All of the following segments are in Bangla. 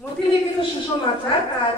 মতিলিখিত সুসমাচার তার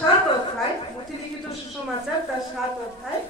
7 অধ্যায়, মতিলিখিত সুসমাচার তার 7 অধ্যায়,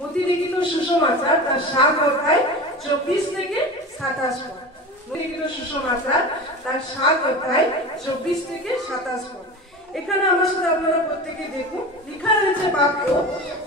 মতিলিখিত সুসমাচার তার 7 অধ্যায় 24 থেকে 27 পদ। মতিলিখিত সুসমাচার তার 7 অধ্যায় 24 থেকে 27 পদ। এখানে আমার সাথে আপনারা প্রত্যেকে দেখুন, লেখা রয়েছে বাক্য,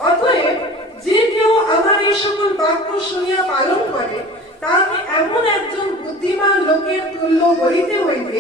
অতএব যে কেউ আমার এই সকল বাক্য শুনিয়া পালন করে তাকে এমন একজন বুদ্ধিমান লোকের তুল্য বলিতে হইবে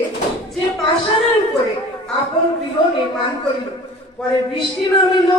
যে পাষাণের উপরে আপন গৃহ নির্মাণ করিল, পরে বৃষ্টি নামিল,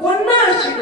বন্যা আসিল,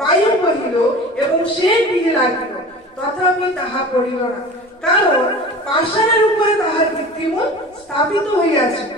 বায়ু বহিল এবং সে গৃহে লাগিল, তথাপি তাহা পড়িল না, কারণ পাষাণের উপরে তাহার ভিত্তিমূল স্থাপিত হইয়াছিল।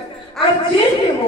আর যে কেহ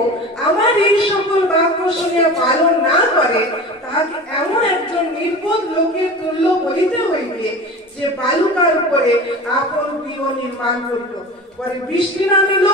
আমার এই সকল বাক্য শুনিয়া পালন না করে তাহাকে এমন একজন নির্বোধ লোকের তুল্য বলিতে হইবে যে বালুকার উপরে আপন গৃহ নির্মাণ করিল, পরে বৃষ্টি নামিল,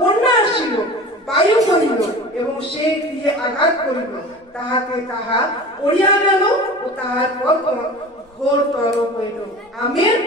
বন্যা আসিল, বায়ু বহিল এবং সে গৃহে আঘাত করিল, তাহাতে তাহা পড়িয়া গেল ও তাহার পতন ঘোরতর হইল। আমেন।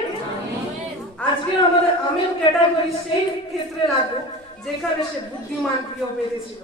আজকে আমাদের আমেন ক্যাটাগরি সেই ক্ষেত্রে রাখবো যেখানে সে বুদ্ধিমান গৃহ বেঁধেছিল,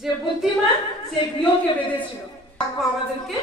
যে বুদ্ধিমান সেই গৃহকে বেঁধেছিল। আমাদেরকে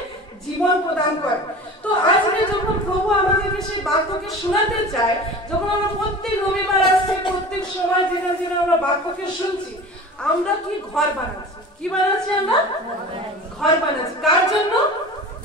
জীবন প্রদান করে। তো আজকে যখন প্রভু আমাদেরকে সেই বাক্যকে শোনাতে চায়, যখন আমরা প্রত্যেক রবিবার আসছি, প্রত্যেক সময় দিনে দিনে আমরা বাক্যকে শুনছি, আমরা কি ঘর বানাচ্ছি? কি বানাচ্ছি? আমরা ঘর বানাচ্ছি। কার জন্য?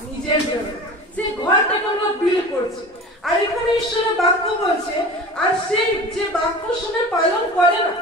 নিজের জন্য। সেই ঘরটাকে আমরা বিল্ড করছি। আর এখানে ঈশ্বরের বাক্য বলছে, আর সেই যে বাক্য শুনে পালন করে না,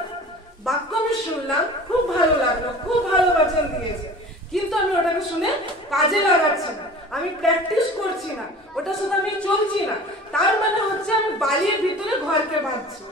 বাক্য আমি শুনলাম, খুব ভালো লাগলো, খুব ভালো বচন দিয়েছে, কিন্তু আমি ওটাকে শুনে কাজে লাগাচ্ছি না, আমি প্র্যাকটিস করছি না, ওটার সাথে আমি চলছি না, তার মানে হচ্ছে আমি বালির ভিতরে ঘরকে বাঁধছি।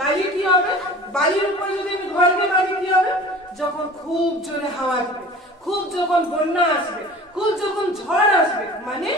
বালি কি হবে? বালির উপরে যদি আমি ঘরকে বাঁধি কি হবে? যখন খুব জোরে হাওয়া দিবে, খুব যখন বন্যা আসবে, খুব যখন ঝড় আসবে, মানে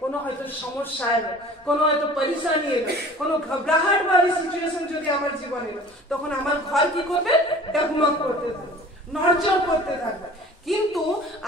কোনো হয়তো সমস্যা এলো, কোনো হয়তো পরেশানি এলো, কোনো ঘবরাহট বালি সিচুয়েশন যদি আমার জীবনে এলো, তখন আমার ঘর কি করবে? ডগমগ করতে থাকবে, নড়চড় করতে থাকবে। কিন্তু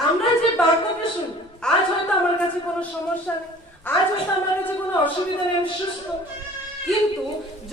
আমরা যে বাক্যকে শুনি, আজ হয়তো আমার কাছে কোনো সমস্যা নেই, আজ হয়তো আমার কাছে কোনো অসুবিধা নেই, আমি সুস্থ, কিন্তু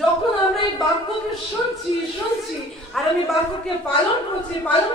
যখন আমরা এই বাক্যকে শুনছি আর আমি বাক্যকে পালন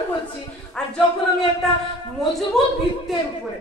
করছি, আর যখন আমি একটা মজবুত ভিত্তির উপরে,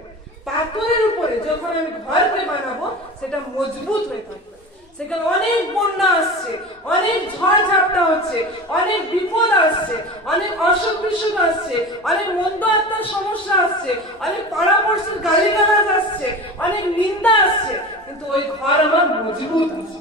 পাথরের উপরে যখন আমি ঘরকে বানাবো, সেটা মজবুত হয়ে থাকবে। সেখানে অনেক বন্যা আসছে, অনেক ঝড় ঝাপটা হচ্ছে, অনেক বিপদ আসছে, অনেক অসুখ বিসুখ আসছে, অনেক মন্দ আত্মার সমস্যা আসছে, অনেক পরামর্শের গালিগালাজ আসছে, অনেক নিন্দা আসছে, কিন্তু ওই ঘর আমার মজবুত আছে।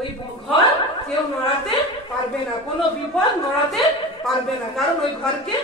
ওই ঘর কেউ নড়াতে পারবে না, কোনো বিপদ নড়াতে পারবে না, কারণ ওই ঘরকে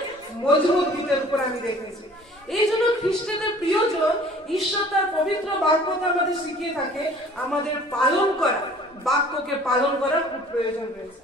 মজবুত ভিতের উপর আমি রেখেছি। এই জন্য খ্রিস্টদের প্রিয়জন ঈশ্বর তার পবিত্র বাক্যতে আমাদের শিখিয়ে থাকে, আমাদের পালন করা, বাক্যকে পালন করার খুব প্রয়োজন রয়েছে।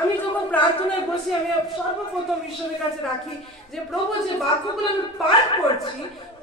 আমি যখন প্রার্থনায় বসি, আমি সর্বপ্রথম ঈশ্বরের কাছে রাখি যে প্রভু, যে বাক্যগুলো আমি পাঠ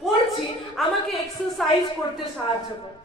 পড়ছি, আমাকে এক্সারসাইজ করতে সাহায্য করে।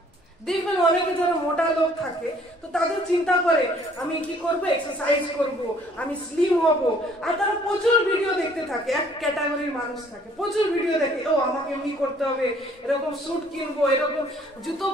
দেখবেন অনেকে যারা মোটা লোক থাকে, তো তাদের চিন্তা করে আমি কি করব? এক্সারসাইজ করব, আমি স্লিম হব, আর তারা প্রচুর ভিডিও দেখতে থাকে। এক ক্যাটাগরির মানুষ থাকে, প্রচুর ভিডিও দেখে, ও আমাকে এমনি করতে হবে, এরকম স্যুট কিনবো, এরকম জুতো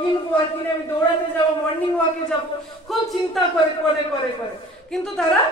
কিনবো, আর কিনে আমি দৌড়াতে যাবো, মর্নিং ওয়াকে যাব, খুব চিন্তা করে, কিন্তু তারা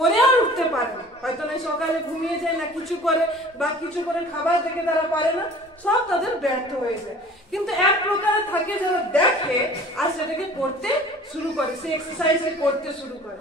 করে আর উঠতে পারে না। হয়তো না সকালে ঘুমিয়ে যায়, না কিছু করে, বা কিছু করে খাবার দেখে তারা পারে না, সব তাদের ব্যর্থ হয়ে যায়। কিন্তু এক প্রকারে থাকে যারা দেখে আর সেটাকে করতে শুরু করে, সেই এক্সারসাইজকে করতে শুরু করে।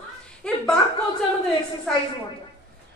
এই বাক্য হচ্ছে আমাদের এক্সারসাইজ মতো।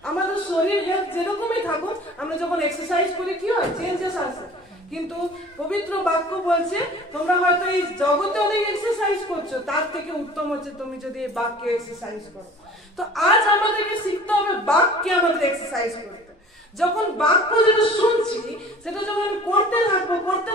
আমাদের শরীর হেলথ যেরকমই থাকুক, আমরা যখন এক্সারসাইজ করি কি হয়? চেঞ্জেস আসে। কিন্তু পবিত্র বাক্য বলছে, তোমরা হয়তো এই জগতে অনেক এক্সারসাইজ করছো, তার থেকে উত্তম হচ্ছে তুমি যদি এই বাক্যে এক্সারসাইজ করো। তো আজ আমাদেরকে শিখতে হবে বাক্যে আমাদের এক্সারসাইজ করতে। যখন বাক্য যেটা শুনছি, সেটা যখন করতে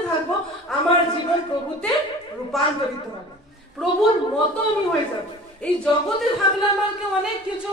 থাকবো, আমার জীবন প্রভুতে রূপান্তরিত হবে, প্রভুর মতো আমি হয়ে যাব। এই জগতে থাকলে আমাকে অনেক কিছু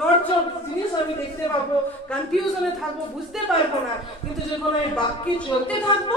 নড়চড় জিনিস আমি দেখতে পাবো, কনফিউশনে থাকবো, বুঝতে পারবো না। কিন্তু যখন আমি বাক্যে চলতে থাকবো,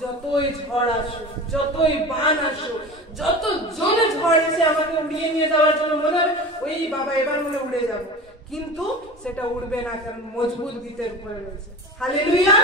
যতই ঝড় আসুক, যতই বান আসুক, যত জোরে ঝড় এসে আমাকে উড়িয়ে নিয়ে যাওয়ার জন্য মনে হবে ওই বাবা এবার মনে উড়ে যাবো, কিন্তু সেটা উড়বে না, কারণ মজবুত ভিতের উপরে রয়েছে। হালেলুয়া।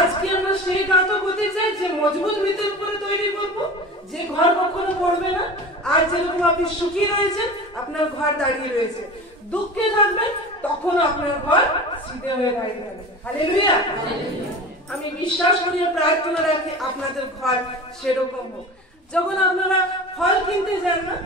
আজকে আমরা সেই ঘাতক হতে চাই যে মজবুত ভিতের উপরে তৈরি করবো, যে ঘর কখনো পড়বে না। আর যেরকম আপনি সুখী রয়েছেন, আপনার ঘর দাঁড়িয়ে রয়েছে। দুঃখে থাকবেন, তখন আপনার ঘর সিধে হয়ে দাঁড়িয়ে যাবে। হালেলুয়া। আমি বিশ্বাস করি, প্রার্থনা রাখি আপনাদের ঘর সেরকম হোক। যখন আপনারা ফল কিনতে যান না,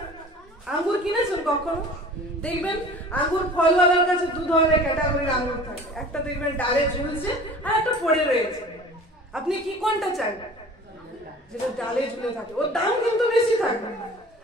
আঙ্গুর কিনেছেন কখনো? দেখবেন আঙ্গুর ফলওয়ালার কাছে দু ধরনের ক্যাটাগরির আঙ্গুর থাকে, একটা দেখবেন ডালে ঝুলছে আর একটা পড়ে রয়েছে। আপনি কি কোনটা চাইবেন? যেটা ডালে ঝুলে থাকে, ওর দাম কিন্তু বেশি থাকে।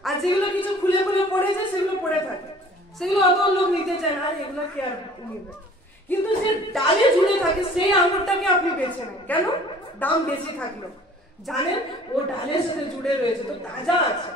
আর যেগুলো কিছু খুলে খুলে পড়েছে সেগুলো পড়ে থাকে, সেগুলো অত লোক নিতে চায় না, আর এগুলো কে আর নিবে। কিন্তু যে ডালে ঝুলে থাকে সেই আঙ্গুরটাকে আপনি বেছে নেন। কেন? দাম বেশি থাকলো, জানেন ও ডালের সাথে জুড়ে রয়েছে, তো তাজা আছে,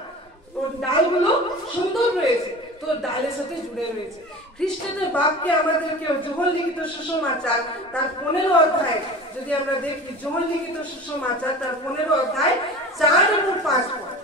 ওর ডালগুলো সুন্দর রয়েছে, তো ডালের সাথে জুড়ে রয়েছে। খ্রিস্টের বাক্যে আমাদেরকে যোহল লিখিত সুসমাচার তার 15 অধ্যায় যদি আমরা দেখি, যোহল লিখিত সুসমাচার তার 15 অধ্যায় 4 এবং 5 পদ।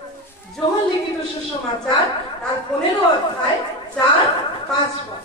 যোহল লিখিত সুসমাচার তার 15 অধ্যায় 4-5 পদ।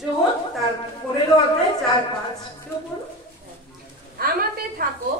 যোহল তার 15 অধ্যায় 4-5। কেউ বলুন। আমাতে থাকো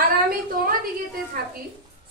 আর আমি তোমাদিগেতে থাকি।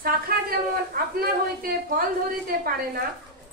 শাখা যেমন আপনার হইতে ফল ধরিতে পারে না,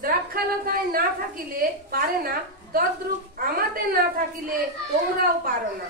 দ্রাক্ষালতায় না থাকিলে পারে না, তদ্রূপ আমাতে না থাকিলে তোমরাও পারো না।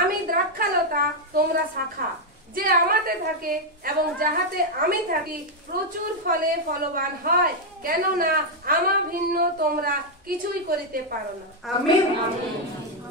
আমি দ্রাক্ষালতা, তোমরা শাখা। যে আমাতে থাকে এবং যাহাতে আমি থাকি প্রচুর ফলে ফলবান হয়, কেননা আমা ভিন্ন তোমরা কিছুই করিতে পারো না। আমিন।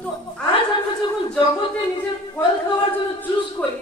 তো আজ আমরা যখন জগতে নিজের ফল খাওয়ার জন্য চুজ করি,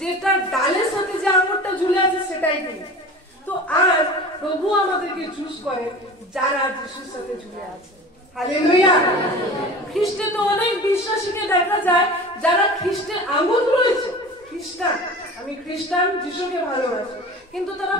যেটা ডালের সাথে যে আঙুরটা ঝুলে আছে সেটাই কিনি। তো আজ প্রভু আমাদেরকে চুজ করে যারা যিশুর সাথে ঝুলে আছে। হালেলুয়া। খ্রিস্টে তো অনেক বিশ্বাসীকে দেখা যায় যারা খ্রিস্টের আঙুর রয়েছে, খ্রিস্টান, আমি খ্রিস্টান, যিশুকে ভালোবাসি, কিন্তু তারা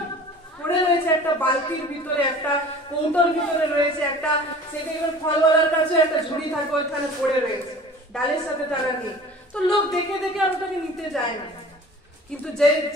পড়ে রয়েছে একটা বালতির ভিতরে, একটা কৌটোর ভিতরে রয়েছে, একটা সেখানে ফলওয়ালার কাছে একটা ঝুড়ি থাকে, ওইখানে পড়ে রয়েছে, ডালের সাথে তারা নেই। তো লোক দেখে দেখে আর ওটাকে নিতে যায় না। কিন্তু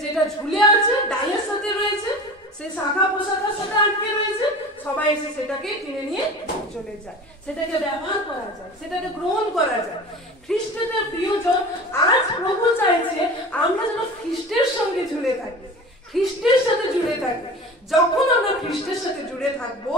যেটা ঝুলে আছে ডালের সাথে রয়েছে, সেই শাখা পোশাখার সাথে আটকে রয়েছে, সবাই এসে সেটাকে কিনে নিয়ে চলে যায়, সেটাকে ব্যবহার করা যায়, সেটাকে গ্রহণ করা যায়। খ্রিস্টের প্রিয়জন, আজ প্রভু চাইছে আমরা যেন খ্রিস্টের সঙ্গে ঝুলে থাকি, খ্রিস্টের সাথে জুড়ে থাকি। যখন আমরা খ্রিস্টের সাথে জুড়ে থাকবো,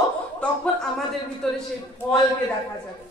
তখন আমাদের ভিতরে সেই ফলকে দেখা যাবে,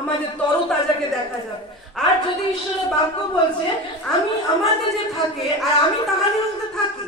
আমাদের তরতাজাকে দেখা যাবে। আর যদি ঈশ্বরের বাক্য বলছে আমি আমাদের যে থাকে আর আমি তাহাদের মধ্যে থাকি,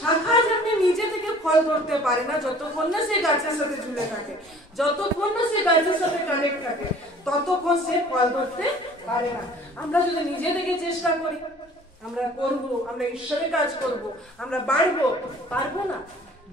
শাখা যেমনি নিজে থেকে ফল ধরতে পারে না যতক্ষণ না সে গাছের সাথে ঝুলে থাকে, যতক্ষণ না সে গাছের সাথে কানেক্ট থাকে, ততক্ষণ সে ফল ধরতে পারে না। আমরা যদি নিজে থেকে চেষ্টা করি, আমরা করব, আমরা ঈশ্বরের কাজ করব, আমরা বাড়বো, পারবো না।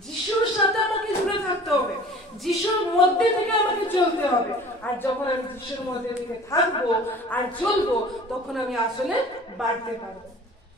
যিশুর সাথে আমাকে জুড়ে থাকতে হবে, যিশুর মধ্যে থেকে আমাকে চলতে হবে। আর যখন আমি যিশুর মধ্যে থেকে থাকবো আর চলবো, তখন আমি আসলে বাড়তে পারবো।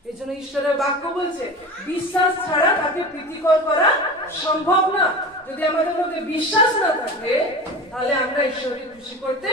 এই জন্য ঈশ্বরের বাক্য বলছে বিশ্বাস ছাড়া তাকে প্রীতিকর করা সম্ভব না। যদি আমাদের মধ্যে বিশ্বাস না থাকে, তাহলে আমরা ঈশ্বরকে খুশি করতে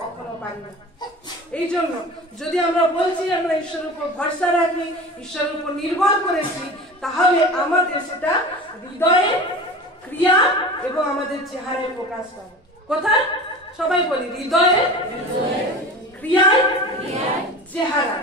কখনো পারি না। এই জন্য যদি আমরা বলছি আমরা ঈশ্বরের উপর ভরসা রাখি, ঈশ্বরের উপর নির্ভর করেছি, তাহলে আমাদের সেটা হৃদয়ে, ক্রিয়া এবং আমাদের চেহারায় প্রকাশ পাবে। কোথায়? সবাই বলি, হৃদয়ে, ক্রিয়ায়, চেহারা।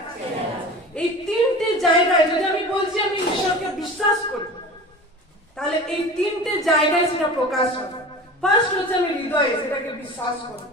এই তিনটে জায়গায় যদি আমি বলছি আমি ঈশ্বরকে বিশ্বাস করি, তাহলে এই তিনটে জায়গায় সেটা প্রকাশ হবে। ফার্স্ট হচ্ছে আমি হৃদয়ে সেটাকে বিশ্বাস করি,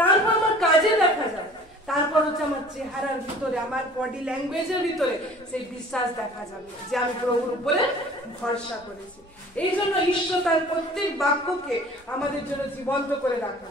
তারপর আমার কাজে দেখা যায়, তারপর হচ্ছে আমার চেহারার ভিতরে, আমার বডি ল্যাঙ্গুয়েজের ভিতরে সেই বিশ্বাস দেখা যাবে যে আমি প্রভুর উপরে ভরসা করেছি। এই জন্য ঈশ্বর তার প্রত্যেক বাক্যকে আমাদের জন্য জীবন্ত করে রাখা।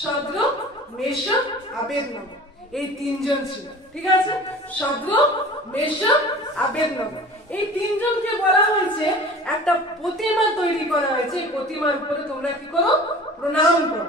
শদ্রক, মেশক, আবেদনগো, এই তিনজন ছিল, ঠিক আছে? শদ্রক, মেশক, আবেদনগো, এই তিনজনকে বলা হয়েছে একটা প্রতিমা তৈরি করা হয়েছে। এই প্রতিমার উপরে তোমরা কি করো? প্রণাম করো।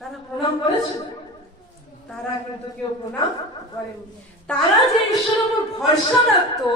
তারা প্রণাম করেছিল? তারা কিন্তু কেউ প্রণাম করেনি। তারা যে ঈশ্বরের উপর ভরসা রাখতো,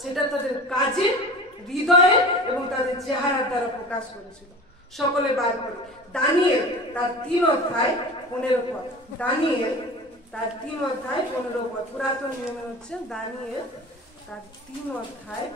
সেটা তাদের কাজে, হৃদয়ে এবং তাদের চেহারার দ্বারা প্রকাশ করেছিল। সকলে বার করে দানিয়েল তার 3 অধ্যায় 15 পদ। দানিয়েল তার 3 অধ্যায় 15 পদ। পুরাতন নিয়মে হচ্ছে দানিয়েল তার 3 অধ্যায়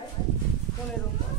15 পদ।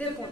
দেখুন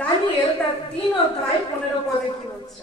দানিয়েল তার 3 অধ্যায় 15 পদে কি হচ্ছে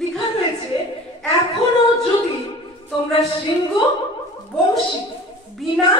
লেখা রয়েছে, এখনো যদি তোমরা সিংহ, বংশী, বীণা,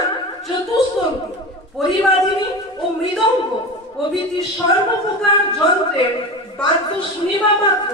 চতুস্তম্ভী, পরিবাদিনী ও মৃদ প্রভৃতি সর্বপ্রকার যন্ত্রের বাদ্য শুনিবা মাত্র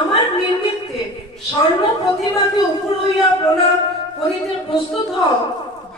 আমার নির্মিত্তে স্বর্ণ প্রতিমাকে উপর হইয়া প্রণাম করিতে প্রস্তুত হও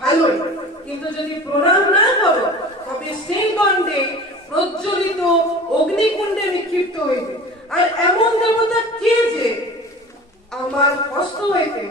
ভালোই, কিন্তু যদি প্রণাম না করো তবে সেই দণ্ডে প্রজ্বলিত অগ্নিকুণ্ডে নিক্ষিপ্ত হইবে। আর এমন দেবতা কে যে আমার হস্ত হইতে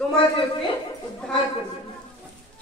তোমাদেরকে উদ্ধার করবে?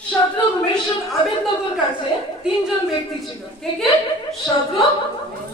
শদ্রক, মেশক, আবেদনগোর কাছে তিনজন ব্যক্তি ছিল। কে কে? শদ্রক,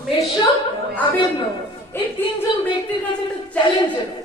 মেশক, আবেদনগো। এই তিনজন ব্যক্তির কাছে একটা চ্যালেঞ্জ এলো।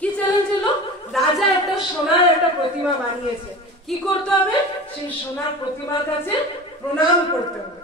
কি চ্যালেঞ্জ এলো? রাজা একটা সোনার একটা প্রতিমা বানিয়েছে, কি করতে হবে? সেই সোনার প্রতিমার কাছে প্রণাম করতে হবে।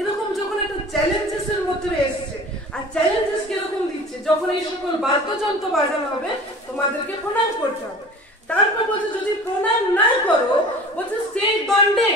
এরকম যখন একটা চ্যালেঞ্জেস এর মধ্যে এসছে, আর চ্যালেঞ্জেস কিরকম দিচ্ছে, যখন এই সকল বাদ্যযন্ত্র বাজানো হবে তোমাদেরকে প্রণাম করতে হবে। তারপর বলছে যদি প্রণাম না করো, বলছে সেই দণ্ডে,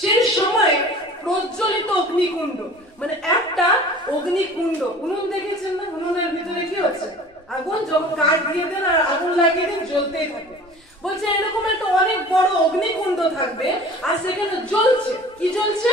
সেই সময় প্রজ্বলিত অগ্নিকুণ্ড, মানে একটা অগ্নিকুণ্ড, উনুন দেখেছেন না? উনুনের ভিতরে কি হচ্ছে? আগুন, যখন কাঠ দিয়ে দেন আর আগুন লাগিয়ে দেন, জ্বলতেই থাকে। বলছে এরকম একটা অনেক বড় অগ্নিকুণ্ড থাকবে, আর সেখানে জ্বলছে। কি জ্বলছে?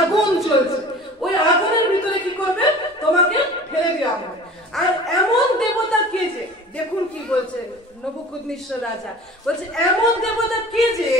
আগুন জ্বলছে। ওই আগুনের ভিতরে কি করবে? তোমাকে ফেলে দেওয়া হবে। আর এমন দেবতা কে যে, দেখুন কি বলছে নবুকদ্নেশ্বর রাজা, বলছে এমন দেবতা কে যে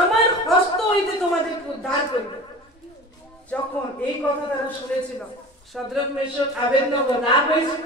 আমার হস্ত হইতে তোমাদেরকে উদ্ধার করবে। যখন এই কথা তারা শুনেছিল, শদ্রক, মেশক, আবেদনগো রাগ হয়েছিল।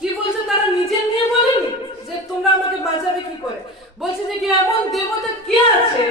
কি বলছে? তারা নিজের নিয়ে বলেনি যে তোমরা আমাকে বাঁচাবে কি করে, বলছে যে কি এমন দেবতা কে আছে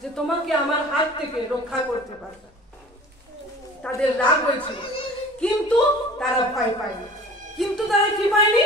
যে তোমাকে আমার হাত থেকে রক্ষা করতে পারবে। তাদের রাগ হয়েছিল, কিন্তু তারা ভয় পায়নি। কিন্তু তারা কি পায়নি?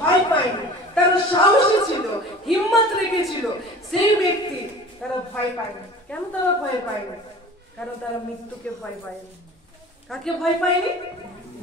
ভয় পায়নি। তারা সাহসী ছিল, হিম্মত রেখেছিল। সেই ব্যক্তি, তারা ভয় পায়নি। কেন তারা ভয় পায়নি? কারণ তারা মৃত্যুকে ভয় পায়নি। কাকে ভয় পায়নি?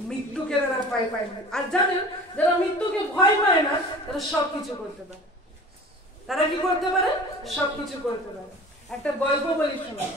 মৃত্যুকে তারা ভয় পায়নি। আর জানেন, যারা মৃত্যুকে ভয় পায় না, তারা সবকিছু করতে পারে। তারা কি করতে পারে? সবকিছু করতে পারে। একটা গল্প বলি শোনো।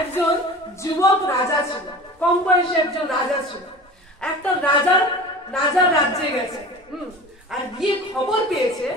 একজন যুবক রাজা ছিল, কম বয়সে একজন রাজা ছিল। একটা রাজা রাজ্যে গেছে, আর গিয়ে খবর পেয়েছে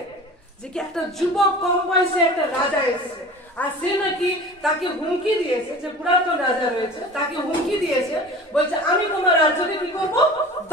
যে কি একটা যুবক কম বয়সে একটা রাজা এসেছে, আর সে নাকি তাকে হুমকি দিয়েছে, যে পুরাতন রাজা রয়েছে তাকে হুমকি দিয়েছে, বলছে আমি তোমার রাজ্যকে কি করবো?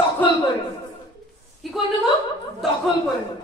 দখল করে নেব। কি করে নেব? দখল করে নেব।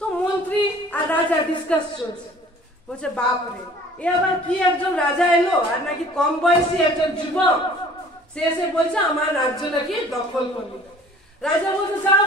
তো মন্ত্রী আর রাজা ডিসকাস চলছে, বলছে বাপরে, এ আবার কি একজন রাজা এলো, আর নাকি কম বয়সী একজন যুবক, সে এসে বলছে আমার রাজ্য নাকি দখল করবে। রাজা বলছে যাও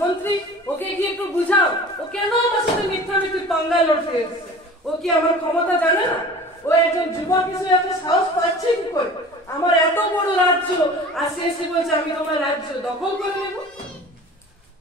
মন্ত্রী, ওকে গিয়ে একটু বুঝাও, ও কেন আমার সাথে মিথ্যা পাঙ্গা লড়তে এসেছে, ও কি আমার ক্ষমতা জানে না? ও একজন যুবক হিসেবে এত সাহস পাচ্ছে কি করে? আমার এত বড় রাজ্য, আর সে এসে বলছে আমি তোমার রাজ্য দখল করে নেব।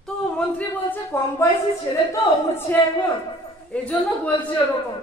তো মন্ত্রী বলছে কম বয়সী ছেলে তো, উঠছে এখন, এই জন্য বলছে ওরকম,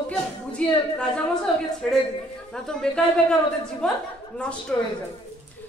ওকে বুঝিয়ে রাজামশাই ওকে ছেড়ে দিই, না তো বেকার বেকার ওদের জীবন নষ্ট হয়ে যাবে।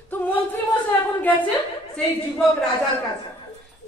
তো মন্ত্রী মশাই এখন গেছে সেই যুবক রাজার কাছে।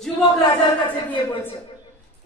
যুবক রাজার কাছে গিয়ে বলছে,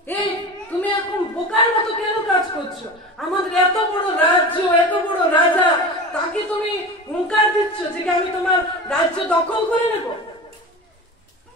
এই তুমি এখন বোকার মতো কেন কাজ করছো? আমাদের এত বড় রাজ্য, এত বড় রাজা, তাকে তুমি হুঙ্কার দিচ্ছ যে আমি তোমার রাজ্য দখল করে নেব?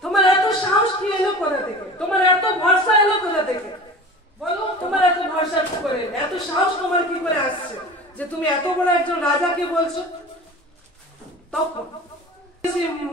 তোমার এত সাহস কি এলো কোথা থেকে? তোমার এত ভরসা এলো কোথা থেকে? বলো, তোমার এত ভরসা কি করে, এত সাহস তোমার কি করে আসছে যে তুমি এত বড় একজন রাজাকে বলছো? তখন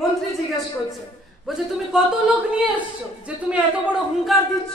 মন্ত্রী জিজ্ঞেস করছে, বলছে তুমি কত লোক নিয়ে এসছো যে তুমি এত বড় হুঙ্কার দিচ্ছ?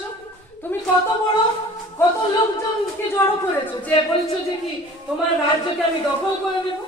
তুমি কত লোকজনকে জড়ো করেছো যে বলছো যে কি তোমার রাজ্যকে আমি দখল করে নেব?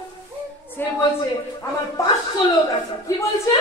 সে বলছে আমার 500 লোক আছে। কি বলছে?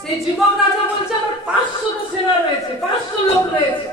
সেই যুবক রাজা বলছে আমার 500 সেনা রয়েছে, 500 লোক রয়েছে।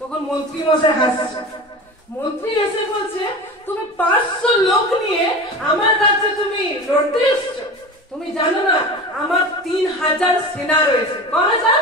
তখন মন্ত্রী মশাই হাসছে। মন্ত্রী এসে বলছে তুমি 500 লোক নিয়ে আমার রাজ্যে তুমি লড়তে এসছো? তুমি জানো না আমার 3000 সেনা রয়েছে। কয় হাজার?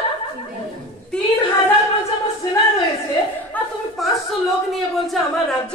3000 বলছে আমার সেনা রয়েছে, আর তুমি 500 লোক নিয়ে বলছে আমার রাজ্য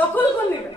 দখল করে নেবে।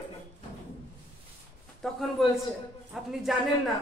তখন বলছে আপনি জানেন না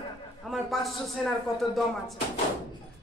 আমার 500 সেনার কত দম আছে।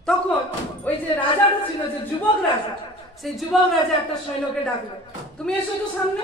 তখন ওই যে রাজাটা ছিল, যে যুবক রাজা, সেই যুবক রাজা একটা সৈন্যকে ডাকলো, তুমি এসো তো সামনে।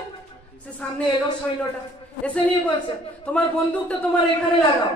সে সামনে এলো সৈন্যটা, এসে নিয়ে বলছে তোমার বন্দুকটা তোমার এখানে লাগাও।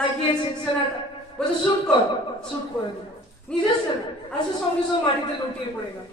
লাগিয়েছে সেনাটা, বলছে শুট করো। শুট করে দিল নিজের সেনা, আর সে সঙ্গে সঙ্গে মাটিতে লুটিয়ে পড়ে গেল।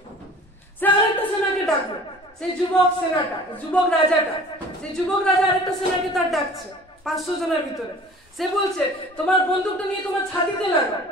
সে আরেকটা সেনাকে ডাকলো, সেই যুবক রাজাটা, সেই যুবক রাজা আরেকটা সেনাকে তার ডাকছে, 500 জনের ভিতরে। সে বলছে তোমার বন্দুকটা নিয়ে তোমার ছাতিতে লাগাও,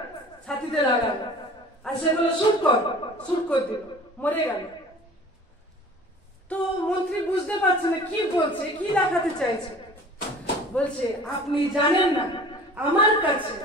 ছাতিতে লাগালো। আর সে বলে শুট কর, শুট করে দিল, মরে গেল। তো মন্ত্রী বুঝতে পারছে না কি বলছে, কি দেখাতে চাইছে। বলছে আপনি জানেন না আমার কাছে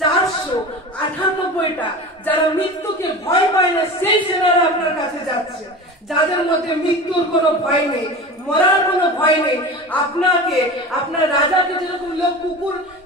498টা যারা মৃত্যুকে ভয় পায় না সেই সেনারা আপনার কাছে যাচ্ছে, যাদের মধ্যে মৃত্যুর কোনো ভয় নেই, মরার কোনো ভয় নেই। আপনাকে, আপনার রাজাকে যেরকম লোক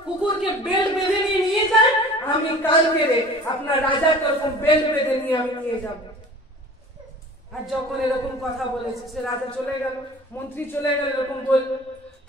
কুকুরকে বেল্ট বেঁধে নিয়ে যায়, আমি কালকে আপনার রাজাকে ওরকম বেল্ট বেঁধে নিয়ে যাব। আর যখন এরকম কথা বলেছে, সে রাজা চলে গেল, মন্ত্রী চলে গেল, এরকম বলল।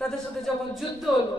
তাদের সাথে যখন যুদ্ধ হলো,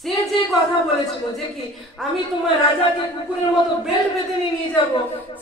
সে যে কথা বলেছিল যে কি আমি তোমার রাজাকে কুকুরের মতো বেল্ট বেঁধে নিয়ে যাব,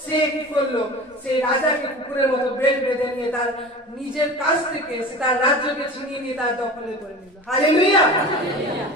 সে কি করলো, সেই রাজাকে কুকুরের মতো বেল্ট বেঁধে নিয়ে তার নিজের কাছ থেকে সে তার রাজ্যকে ছিনিয়ে নিয়ে তার দখলে করে নিল। হালেলুয়া।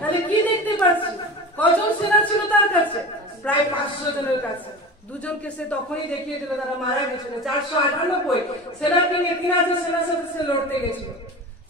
তাহলে কি দেখতে পাচ্ছি, কজন সেনা ছিল তার কাছে? প্রায় 500 জনের কাছে। দুজনকে সে তখনই দেখিয়ে দিল, তারা মারা গেছিল। 498 সেনাকে নিয়ে 3000 সেনার সাথে সে লড়তে গেছিল।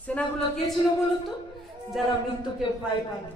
সেনাগুলো কে ছিল বলতো? যারা মৃত্যুকে ভয় পায় না,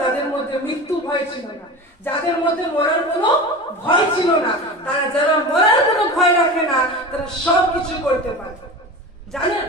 যাদের মধ্যে মৃত্যু ভয় ছিল না, যাদের মধ্যে মরার কোনো ভয় ছিল না, তারা যারা মরার কোনো ভয় রাখে না, তারা সবকিছু করতে পারে। জানেন,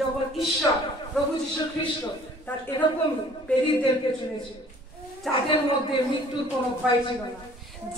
যখন ঈশ্বর প্রভু যীশু খ্রিস্ট তার এরকম প্রেরিতদেরকে চুনেছিল, যাদের মধ্যে মৃত্যুর কোনো ভয় ছিল না,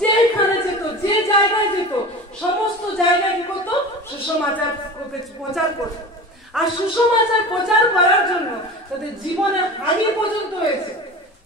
যেখানে যেত, যে জায়গায় যেত, সমস্ত জায়গায় কি করতো? সুসমাচার প্রচার করত। আর সুসমাচার প্রচার করার জন্য তাদের জীবনের হানি পর্যন্ত হয়েছে।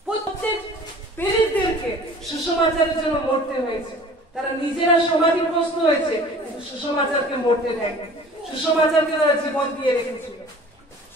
প্রত্যেক প্রেরিতদেরকে সুসমাচারের জন্য মরতে হয়েছে। তারা নিজেরা সমাধিগ্রস্ত হয়েছে, কিন্তু সুসমাচারকে মরতে দেয়নি। সুসমাচারকে তারা জীবন দিয়ে রেখেছিল।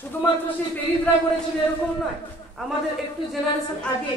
শুধুমাত্র সেই প্রেরিতরা করেছিল এরকম নয়, আমাদের একটু জেনারেশন আগে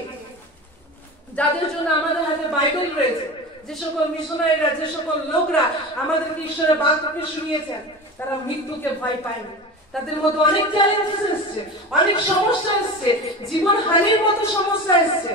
যাদের জন্য আমাদের হাতে বাইবেল রয়েছে, যে সকল মিশনারিরা, যে সকল লোকরা আমাদেরকে ঈশ্বরের বাক্যকে শুনিয়েছেন, তারা মৃত্যুকে ভয় পায়নি। তাদের মধ্যে অনেক চ্যালেঞ্জেস এসছে, অনেক সমস্যা এসছে, জীবন হানির মতো সমস্যা এসছে,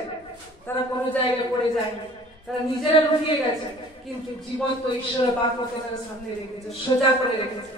তারা কোনো জায়গায় পড়ে যায়নি, তারা নিজেরা লুকিয়ে গেছে, কিন্তু জীবন তো ঈশ্বরের বাক্যকে তারা সামনে রেখেছে, সোজা করে রেখেছে।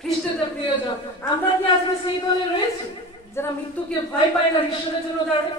খ্রিস্টদের প্রিয়জন, আমরা কি আজকে সেই দলে রয়েছি যারা মৃত্যুকে ভয় পায় না, ঈশ্বরের জন্য দাঁড়ায়?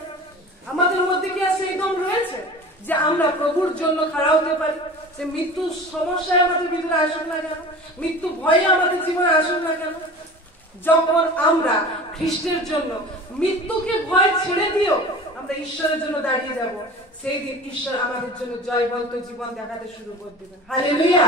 আমাদের মধ্যে কি আর সেই দম রয়েছে যে আমরা প্রভুর জন্য খাড়া হতে পারি? যে মৃত্যুর সমস্যায় আমাদের ভিতরে আসুক না কেন, মৃত্যু ভয়ে আমাদের জীবনে আসুক না কেন, যখন আমরা খ্রিস্টের জন্য মৃত্যুকে ভয় ছেড়ে দিও আমরা ঈশ্বরের জন্য দাঁড়িয়ে যাব, সেই দিন ঈশ্বর আমাদের জন্য জয়বন্ত জীবন দেখাতে শুরু করে দেবেন। হালেলুয়া।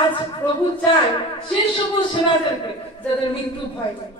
আজ প্রভু চায় সেই সকল সেনাদেরকে যাদের মৃত্যু ভয় নেই।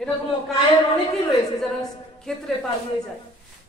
এরকম কায়ের অনেকেই রয়েছে যারা ক্ষেত্রে পালিয়ে যায়,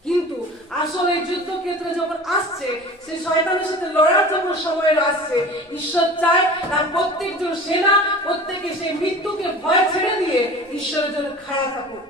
কিন্তু আসলে যুদ্ধক্ষেত্রে যখন আসছে, সেই শয়তানের সাথে লড়ার যখন সময় আসছে, ঈশ্বর চায় তার প্রত্যেকজন সেনা প্রত্যেকে সেই মৃত্যুকে ভয় ছেড়ে দিয়ে ঈশ্বরের জন্য খাড়া থাকুক,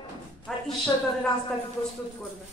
আর ঈশ্বর তাদের রাস্তাকে প্রস্তুত করবে।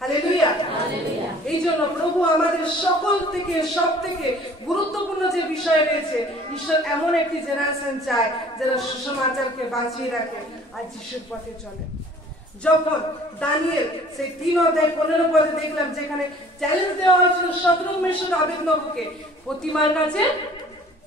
হালেলুয়া। এই জন্য প্রভু আমাদের সকল থেকে সব থেকে গুরুত্বপূর্ণ যে বিষয় রয়েছে, ঈশ্বর এমন একটি জেনারেশন চায় যারা সুসমাচারকে বাঁচিয়ে রাখে আর যিশুর পথে চলে। যখন দানিয়েল সেই 3:15 দেখলাম, যেখানে চ্যালেঞ্জ দেওয়া হয়েছিল শদ্রক মেশক আবেদনগোকে, প্রতিমার কাছে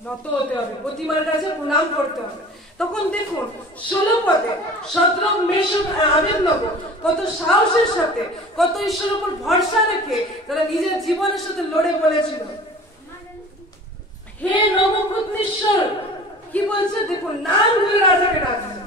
নত হতে হবে, প্রতিমার কাছে প্রণাম করতে হবে, তখন দেখুন 16 শদ্রক মেশক আবেদনগো কত সাহসের সাথে, কত ঈশ্বরের উপর ভরসা রেখে তারা নিজের জীবনের সাথে লড়ে বলেছিল, হে নবুকদ্নেশ্বর। কি বলছে দেখুন, নাম ধরে রাজাকে ডাকছে,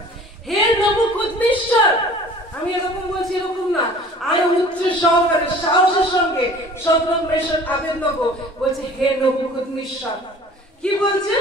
হে নবুকদ্নেশ্বর। আমি এরকম বলছি এরকম না, আরো উচ্চ সহকারে সাহসের সঙ্গে শদ্রক মেশক আবেদনগো বলছে, হে নবুকদ্নেশ্বর। কি বলছে?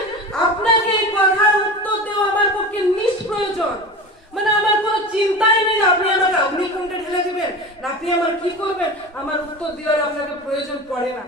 আপনাকে এই কথার উত্তর দেওয়া আমার পক্ষে নিষ্প্রয়োজন। মানে আমার কোনো চিন্তাই নেই, আপনি আমাকে অগ্নিকুণ্ডে ঢেলে দিবেন, আপনি আমার কি করবেন, আমার উত্তর দেওয়ার আপনাকে প্রয়োজন পড়ে না।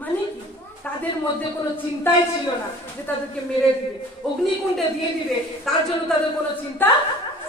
মানে কি? তাদের মধ্যে কোনো চিন্তাই ছিল না যে তাদেরকে মেরে দিবে, অগ্নিকুণ্ডে দিয়ে দিবে, তার জন্য তাদের কোনো চিন্তা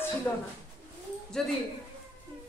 ছিল না। যদি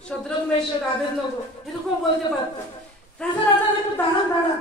শদ্রক মেশক আবেদনগো এরকম বলতে পারত, রাজা রাজা একটু দাঁড়ান দাঁড়ান,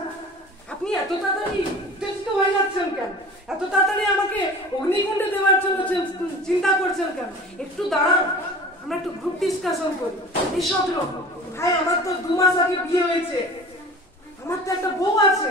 আপনি এত তাড়াতাড়ি উত্তেজিত হয়ে যাচ্ছেন কেন, এত তাড়াতাড়ি আমাকে অগ্নিকুণ্ডে দেওয়ার জন্য চিন্তা করছেন কেন, একটু দাঁড়ান, আমরা একটু গ্রুপ ডিসকাশন করি। এই শদ্রক ভাই, আমার তো 2 মাস আগে বিয়ে হয়েছে, আমার তো একটা বউ আছে।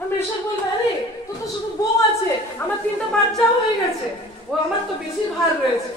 আমি এসে বলবো, আরে তোর তো শুধু বউ আছে, আমার 3টা বাচ্চাও হয়ে গেছে, ও আমার তো বেশি ভার রয়েছে।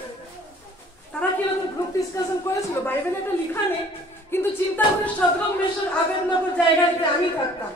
তারা কি এরকম গ্রুপ ডিসকাশন করেছিল? বাইবেলে এটা লেখা নেই, কিন্তু চিন্তা করে সদরঘ মেশক আবেদনগর জায়গাতে আমি থাকতাম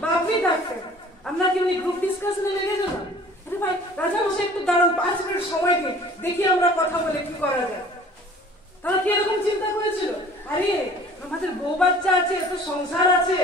বা আপনি থাকতেন, আমরা কি ওই গ্রুপ ডিসকাশনে লেগে যেতাম? আরে ভাই রাজা বসে একটু দাঁড়ান, 5 মিনিট সময় দিন, দেখি আমরা কথা বলে কি করা যায়। তারা কি এরকম চিন্তা করেছিল? আরে আমাদের বউ বাচ্চা আছে, এত সংসার আছে,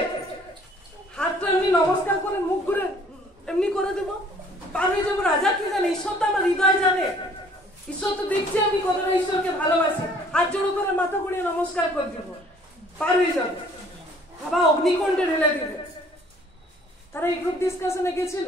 হাতটা এমনি নমস্কার করে মুখ ঘুরে এমনি করে দেবো, পার হয়ে যাবো। রাজা কি জানে? ঈশ্বর তো আমার হৃদয় জানে, ঈশ্বর তো দেখছে আমি কতটা ঈশ্বরকে ভালোবাসি, হাত জোড়ো করে মাথা ঘুরিয়ে নমস্কার করে দিব, পার হয়ে যাবো, আবার অগ্নিকুণ্ডে ঢেলে দিবে। তারা এই গ্রুপ ডিসকাশনে গেছিল?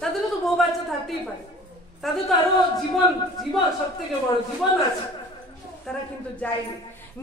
তাদেরও তো বউ বাচ্চা থাকতেই পারে, তাদের তো আরো জীবন সব থেকে বড় জীবন আছে, তারা কিন্তু যায়নি।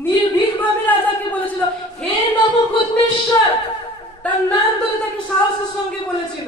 নির্ভীক ভাবে রাজাকে বলেছিল, হে নবুকদ্নেশ্বর, তার নাম ধরে তাকে সাহসের সঙ্গে বলেছিল,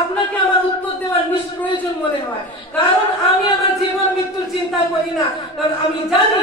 আপনাকে আমার উত্তর দেওয়ার নিষ্প্রয়োজন মনে হয়, কারণ আমি আমার জীবন মৃত্যুর চিন্তা করি না, কারণ আমি জানি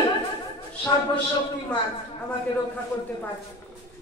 সর্বশক্তিমান আমাকে রক্ষা করতে পারে।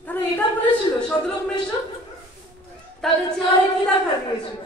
তারা এটা বলেছিল। সদরঘ মেশক তাদের চেহারায় কি দেখা দিয়েছিল?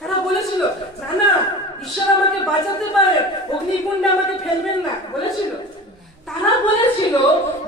তারা বলেছিল, না না, ঈশ্বর আমাকে বাঁচাতে পারে, অগ্নিকুণ্ডে আমাকে ফেলবেন না, বলেছিল। তারা বলেছিল,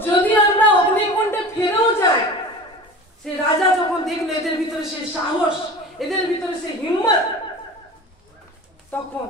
যদি আমরা অগ্নিকুণ্ডে ফেরেও যাই, সে রাজা যখন দেখলো এদের ভিতরে সেই সাহস, এদের ভিতরে সেই হিম্মত, তখন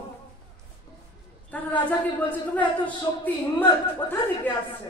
তারা রাজাকে বলছে, তোমরা এত শক্তি হিম্মত কোথা থেকে আসছে?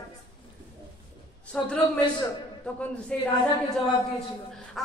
সদরঘ মেশক তখন সেই রাজাকে জবাব দিয়েছিল,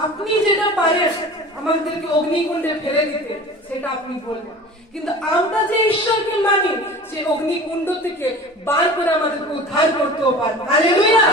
আপনি যেটা পারেন আমাদেরকে অগ্নিকুণ্ডে ফেলে দিতে, সেটা আপনি বলবেন, কিন্তু আমরা যে ঈশ্বরকে মানি, সে অগ্নিকুণ্ড থেকে বার করে আমাদেরকে উদ্ধার করতেও পারবে। হালেলুয়া!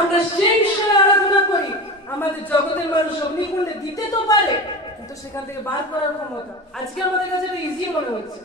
আমরা সেই ঈশ্বরের আরাধনা করি, আমাদের জগতের মানুষ অগ্নিকুণ্ডে দিতে তো পারে, কিন্তু সেখান থেকে বার করার ক্ষমতা আজকে আমাদের কাছে এটা ইজি মনে হচ্ছে।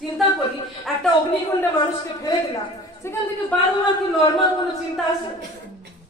চিন্তা করি, একটা অগ্নিকুণ্ডে মানুষকে ফেলে দিলাম, সেখান থেকে বার হওয়া কি নর্মাল কোনো চিন্তা আছে?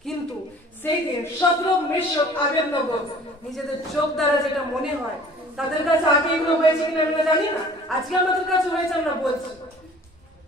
কিন্তু সেই দিন সদরঘ মেশক আবেদনগর নিজেদের চোখ দ্বারা যেটা মনে হয়, তাদের কাছে আগে এগুলো হয়েছে কিনা আমরা জানি না, আজকে আমাদের কাছে হয়েছে আমরা বলছি,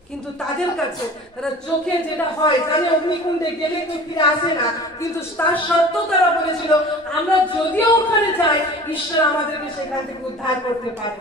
কিন্তু তাদের কাছে তারা চোখে যেটা হয় জানে, অগ্নিকুণ্ডে গেলে কেউ ফিরে আসে না, কিন্তু তার সত্ত্বেও তারা বলেছিল, আমরা যদিও ওখানে যাই, ঈশ্বর আমাদেরকে সেখান থেকে উদ্ধার করতে পারে।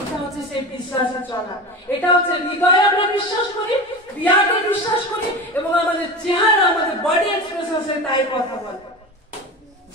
এটা হচ্ছে সেই বিশ্বাসে চলা, এটা হচ্ছে হৃদয়ে আমরা বিশ্বাস করি, ক্রিয়াকে বিশ্বাস করি, এবং আমাদের চেহারা, আমাদের বডি এক্সপ্রেশন তাই কথা বলে।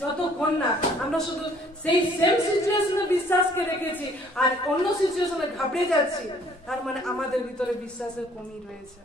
যতক্ষণ না আমরা শুধু সেই সেম সিচুয়েশনে বিশ্বাসকে রেখেছি আর অন্য সিচুয়েশনে ঘাবড়ে যাচ্ছি, তার মানে আমাদের ভিতরে বিশ্বাসের কমি রয়েছে।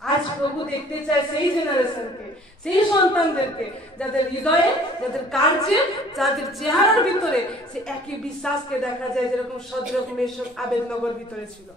আজ প্রভু দেখতে চায় সেই জেনারেশনকে, সেই সন্তানদেরকে, যাদের হৃদয়ে, যাদের কার্যে, যাদের চেহারার ভিতরে সে একই বিশ্বাসকে দেখা যায়, যেরকম সদরঘ মেশক আবেদনগর ভিতরে ছিল।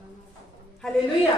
হালেলুয়া!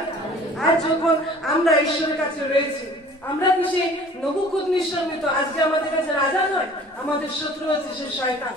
আজ যখন আমরা ঈশ্বরের কাছে রয়েছি, আমরা কি সেই নবুকদ্নেশ্বর মতো আজকে আমাদের কাছে রাজা নয়, আমাদের শত্রু হচ্ছে সে শয়তান।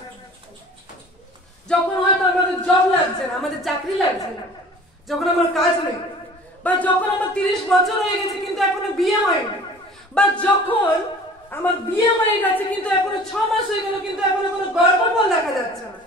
যখন হয়তো আমাদের জব লাগছে না, আমাদের চাকরি লাগছে না, যখন আমার কাজ নেই, বা যখন আমার 30 বছর হয়ে গেছে কিন্তু এখনো বিয়ে হয়নি, বা যখন আমার বিয়ে হয়ে গেছে কিন্তু এখনো 6 মাস হয়ে গেল কিন্তু এখনো কোনো গর্ভফল দেখা যাচ্ছে না,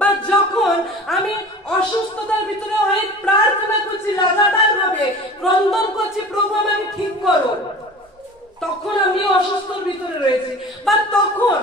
বা যখন আমি অসুস্থতার ভিতরে অনেক প্রার্থনা করছি, লাগাতার ভাবে ক্রন্দন করছি, প্রভু আমাকে ঠিক করো, তখন আমি অসুস্থর ভিতরে রয়েছি, বা তখন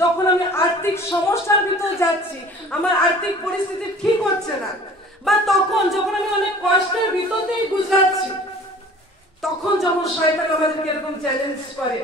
যখন আমি আর্থিক সমস্যার ভিতরে যাচ্ছি, আমার আর্থিক পরিস্থিতি ঠিক হচ্ছে না, বা তখন যখন আমি অনেক কষ্টের ভিতর দিয়ে গুজরাচ্ছি, তখন যখন শয়তান আমাদেরকে এরকম চ্যালেঞ্জ করে,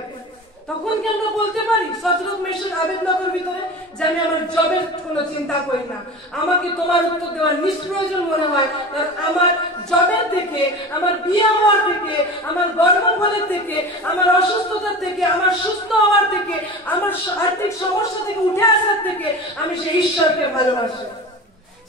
তখন কি আমরা বলতে পারি সদরঘ মেশক আবেদনগর ভিতরে যে আমি আমার জবের কোনো চিন্তা করি না, আমাকে তোমার উত্তর দেওয়ার নিষ্প্রয়োজন মনে হয়, কারণ আমার জবের থেকে, আমার বিয়ে হওয়ার থেকে, আমার গর্ভফলের থেকে, আমার অসুস্থতার থেকে, আমার সুস্থ হওয়ার থেকে, আমার আর্থিক সমস্যা থেকে উঠে আসার থেকে আমি সেই ঈশ্বরকে ভালোবাসি,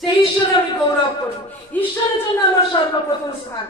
সেই ঈশ্বরে আমি গৌরব করি, ঈশ্বরের জন্য আমার সর্বপ্রথম স্থান।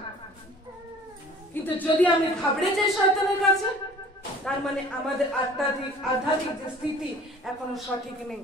কিন্তু যদি আমি ঘাবড়ে যাই শয়তানের কাছে, তার মানে আমাদের আধ্যাত্মিক যে স্থিতি এখনো সঠিক নেই।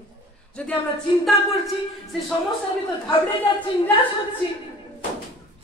যদি আমরা চিন্তা করছি, সে সমস্যার ভিতর ঘাবড়ে যাচ্ছি, নিরাশ হচ্ছি,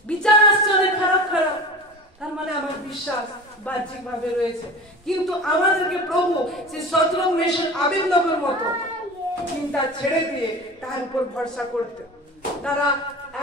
বিচার আসছে অনেক খারাপ খারাপ, তার মানে আমার বিশ্বাস বাহ্যিক ভাবে রয়েছে। কিন্তু আমাদেরকে প্রভু সেই সদরঘ মেশক আবেদনগর মতো চিন্তা ছেড়ে দিয়ে তার উপর ভরসা করতে। তারা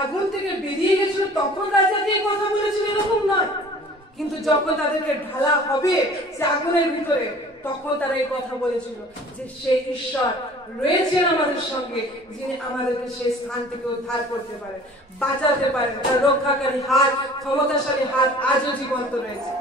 আগুন থেকে বেরিয়ে গেছিল, তখন রাজা দিয়ে কথা বলেছিল এরকম নয়, কিন্তু যখন তাদেরকে ঢালা হবে সে আগুনের ভিতরে, তখন তারা এই কথা বলেছিল যে সেই ঈশ্বর রয়েছেন আমাদের সঙ্গে, যিনি আমাদেরকে সেই স্থান থেকে উদ্ধার করতে পারেন, বাঁচাতে পারেন। তার রক্ষাকারী হাত, ক্ষমতাশালী হাত আজও জীবন্ত রয়েছে।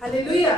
হালেলুয়া।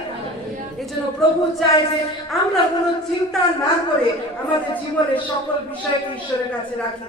এজন্য প্রভু চায় যে আমরা কোনো চিন্তা না করে আমাদের জীবনের সকল বিষয়কে ঈশ্বরের কাছে রাখি।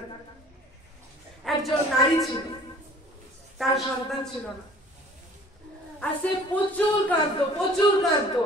একজন নারী ছিল, তার সন্তান ছিল না, আর সে প্রচুর কাঁদতো,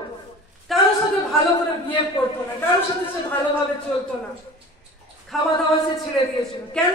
কারোর সাথে ভালো করে বিয়ে করতো না, কারোর সাথে সে ভালোভাবে চলতো না, খাওয়া দাওয়া সে ছেড়ে দিয়েছিল। কেন?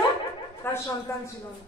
তার সন্তান ছিল না।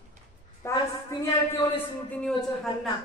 তিনি আর কেউ নেই, তিনি হচ্ছে হান্না।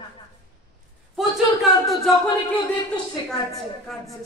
প্রচুর কাঁদতো, যখনই কেউ দেখতো সে কাঁদছে,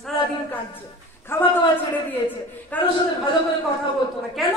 সারাদিন কাঁদছে, খাওয়া দাওয়া ছেড়ে দিয়েছে, কারোর সাথে ভালো করে কথা বলতো না। কেন?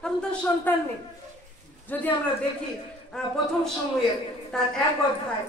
কারণ তার সন্তান নেই। যদি আমরা দেখি প্রথম সমুয়েল তার 1 অধ্যায়,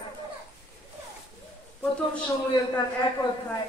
প্রথম সমুয়েল তার 1 অধ্যায়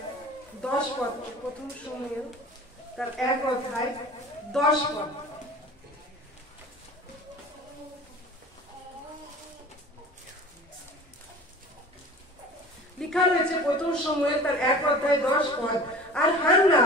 10 পদ, প্রথম সমুয়েল তার 1 অধ্যায় 10 পদ। লেখা রয়েছে প্রথম সমুয়েল তার 1 অধ্যায় 10 পদ, আর হান্না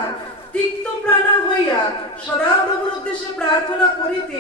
তিক্ত প্রাণা হইয়া সদা প্রভুর উদ্দেশ্যে প্রার্থনা করিতে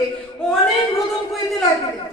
অনেক রোদন করিতে লাগিলেন।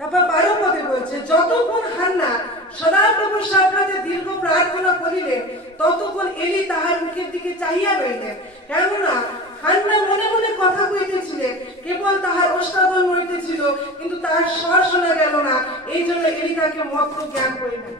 তারপর 12 পদে বলছে, যতক্ষণ হান্না সদা প্রভুর সাক্ষাতে দীর্ঘ প্রার্থনা করিলেন ততক্ষণ এলি তাহার মুখের দিকে চাহিয়া রইলেন। কেননা হান্না মনে মনে কথা কইতেছিলেন, কেবল তাহার ওষ্ঠাধন হইতেছিল, কিন্তু তাহার স্বর শোনা গেল না। এই জন্য এলি তাকে মত্ত জ্ঞান করিলেন।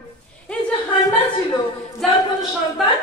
এই যে হান্না ছিল, যার কোনো সন্তান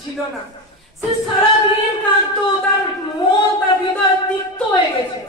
ছিল না, সে সারাদিন কাঁদতো, তার মন, তার হৃদয় তিক্ত হয়ে গেছিল,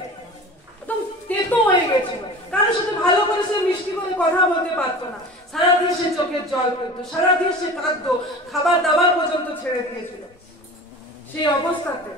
একদম তেতো হয়ে গেছিল। কারোর সাথে ভালো করে সে মিষ্টি করে কথা বলতে পারতো না, সারাদিন সে চোখের জল ফেলতো, সারাদিন সে কাঁদতো, খাবার দাবার পর্যন্ত ছেড়ে দিয়েছিল। সেই অবস্থাতে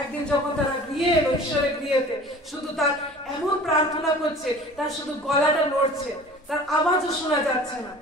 একদিন যখন তারা গিয়ে এলো ঈশ্বরের গৃহেতে, শুধু তার এমন প্রার্থনা করছে, তার শুধু গলাটা নড়ছে, তার আওয়াজও শোনা যাচ্ছে না।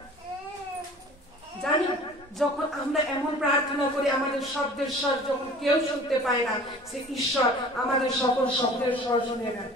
জানি, যখন আমরা এমন প্রার্থনা করি, আমাদের শব্দের স্বর যখন কেউ শুনতে পায় না, সে ঈশ্বর আমাদের সকল শব্দের স্বর শুনে নেন।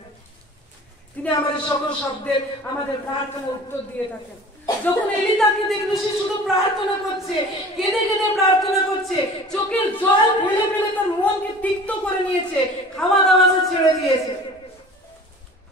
তিনি আমাদের সকল শব্দের, আমাদের প্রার্থনা উত্তর দিয়ে থাকেন। যখন এলি তাকে দেখলো, সে শুধু প্রার্থনা করছে, কেঁদে কেঁদে প্রার্থনা করছে, চোখের জল ফেলে ফেলে তার মনকে তিক্ত করে নিয়েছে, খাওয়া দাওয়া সে ছেড়ে দিয়েছে।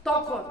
তখন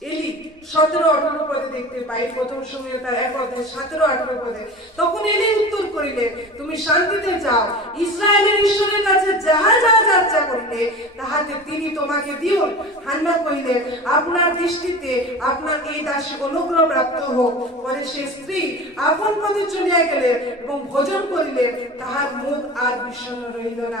এলি 17-18 পদে দেখতে পাই, প্রথম সময়ে তার 1 অধ্যায় 17-18 পদে, তখন এলি উত্তর করিলে, তুমি শান্তিতে যাও, ইসরায়েলের ঈশ্বরের কাছে যাহা যাহা যাচ্ছা করিলে তাহাতে তিনি তোমাকে দিও। হান্না কহিলেন, আপনার দৃষ্টিতে আপনার এই দাসী অনুগ্রহ প্রাপ্ত হোক। পরে সে স্ত্রী আপন পথে চলিয়া গেলেন এবং ভোজন করিলেন, তাহার মুখ আর বিষণ্ণ রহিল না।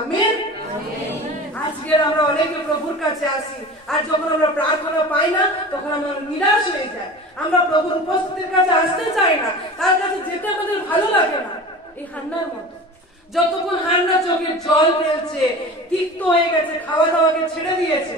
আমেন। আজকে আমরা অনেকে প্রভুর কাছে আসি, আর যখন আমরা প্রার্থনা পাই না, তখন আমরা নিরাশ হয়ে যাই, আমরা প্রভুর উপস্থিতির কাছে আসতে চাই না, তার কাছে যেতে আমাদের ভালো লাগে না। এই হান্নার মতো, যতক্ষণ হান্না চোখের জল ফেলছে, তিক্ত হয়ে গেছে, খাওয়া দাওয়াকে ছেড়ে দিয়েছে,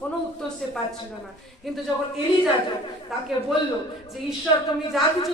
কোনো উত্তর সে পাচ্ছিল না। কিন্তু যখন এলি যাজক তাকে বলল যে ঈশ্বর তুমি যা কিছু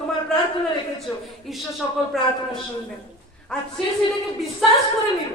তোমার প্রার্থনা রেখেছো, ঈশ্বর সকল প্রার্থনা শুনবেন, আর সে সেটাকে বিশ্বাস করে নিল,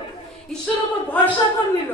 ঈশ্বরের উপর ভরসা করে নিল,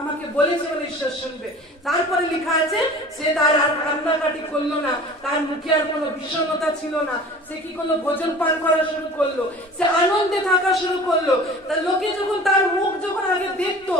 আমাকে বলেছে বলে ঈশ্বর শুনবে। তারপরে লেখা আছে, সে তার আর কান্নাকাটি করলো না, তার মুখে আর কোনো বিষণ্ণতা ছিল না। সে কি করলো? ভোজন পান করা শুরু করলো, সে আনন্দে থাকা শুরু করলো। তার লোকে যখন তার মুখ যখন আগে দেখতো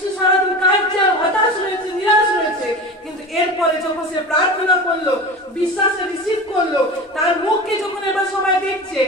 সে সারাদিন কাঁদছে, হতাশ রয়েছে, নিরাশ রয়েছে, কিন্তু এরপরে যখন সে প্রার্থনা করলো, বিশ্বাসে রিসিভ করলো, তার মুখকে যখন এবার সবাই দেখছে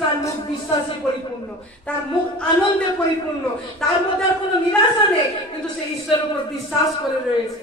তার মুখ বিশ্বাসে পরিপূর্ণ, তার মুখ আনন্দে পরিপূর্ণ, তার মধ্যে আর কোনো নিরাশা নেই, কিন্তু সে ঈশ্বরের উপর বিশ্বাস করে রয়েছে।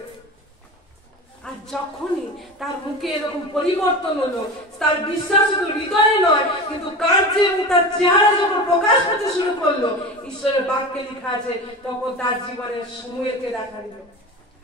আর যখনই তার মুখে এরকম পরিবর্তন হলো, তার বিশ্বাস শুধু হৃদয়ে নয় কিন্তু কার্যে এবং তার চেহারা যখন প্রকাশ করতে শুরু করলো, ঈশ্বরের বাক্যে লেখা আছে, তখন তার জীবনে সমুয়েলকে দেখা দিল।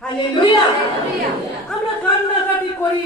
হালেলুয়া। আমরা কান্নাকাটি করি,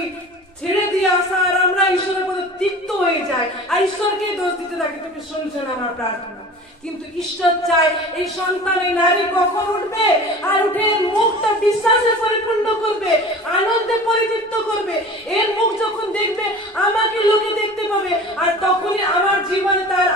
ছেড়ে দিয়ে আসা, আর আমরা ঈশ্বরের প্রতি তিক্ত হয়ে যাই, আর ঈশ্বরকে দোষ দিতে থাকি, তুমি শুনছো না আমার প্রার্থনা। কিন্তু ঈশ্বর চায় এই সন্তান, এই নারী কখন উঠবে, আর উঠে মুখটা বিশ্বাসে পরিপূর্ণ করবে, আনন্দে পরিতৃপ্ত করবে। এর মুখ যখন দেখবে, আমাকে লোকে দেখতে পাবে, আর তখনই আমার জীবনে তার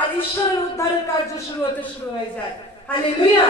আর ঈশ্বরের উদ্ধারের কার্য শুরু হয়ে যায়। হালেলুয়া।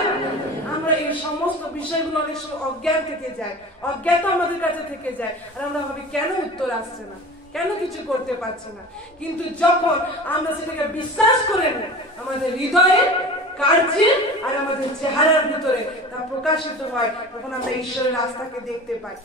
আমরা এই সমস্ত বিষয়গুলো অনেক সময় অজ্ঞান থেকে যায়, অজ্ঞাত আমাদের কাছে থেকে যায়, আর আমরা ভাবি কেন উত্তর আসছে না, কেন কিছু করতে পারছি না? কিন্তু যখন আমরা সেটাকে বিশ্বাস করে নিই, আমাদের হৃদয়ে, কার্যে আর আমাদের চেহারার ভিতরে তা প্রকাশিত হয়, তখন আমরা ঈশ্বরের রাস্তাকে দেখতে পাই।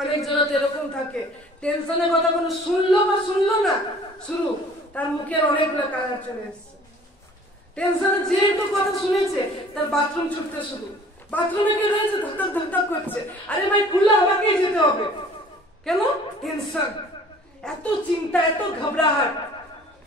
অনেকজন তো এরকম থাকে, টেনশনের কথা কোনো শুনলো না, শুরু তার মুখের অনেকগুলো কালার চলে এসছে। টেনশনে যে একটু কথা শুনেছে তার বাথরুম ছুটতে শুরু, বাথরুমে কে রয়েছে ধাক্কা ধাক্কা করছে, আরে ভাই খুলে আমাকেই যেতে হবে। কেন? টেনশন, এত চিন্তা, এত ঘবরাহট।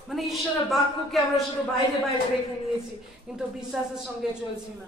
মানে ঈশ্বরের বাক্যকে আমরা শুধু বাইরে বাইরে রেখে নিয়েছি, কিন্তু বিশ্বাসের সঙ্গে চলছি না।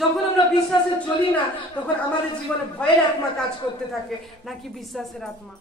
যখন আমরা বিশ্বাসে চলি না, তখন আমাদের জীবনে ভয়ের আত্মা কাজ করতে থাকে, নাকি বিশ্বাসের আত্মা।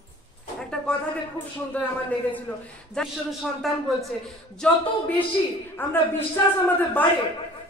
একটা কথাকে খুব সুন্দর আমার লেগেছিল, যা ঈশ্বরের সন্তান বলছে, যত বেশি আমরা বিশ্বাস আমাদের বাড়ে,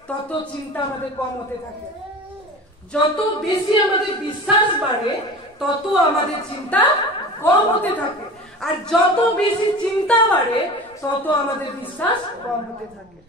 তত চিন্তা আমাদের কম হতে থাকে। যত বেশি আমাদের বিশ্বাস বাড়ে, তত আমাদের চিন্তা কম হতে থাকে। আর যত বেশি চিন্তা বাড়ে, তত আমাদের বিশ্বাস কম হতে থাকে।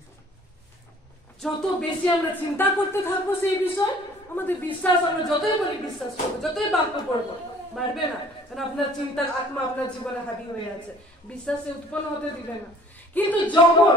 যত বেশি আমরা চিন্তা করতে থাকবো সেই বিষয়, আমাদের বিশ্বাস, আমরা যতই বলি বিশ্বাস করবো, যতই বাক্য পড়বো, বাড়বে না। কারণ আপনার চিন্তার আত্মা আপনার জীবনে হাবি হয়ে আছে, বিশ্বাসে উৎপন্ন হতে দিবে না। কিন্তু যখন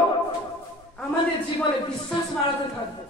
আমাদের জীবনে বিশ্বাস বাড়াতে থাকবে,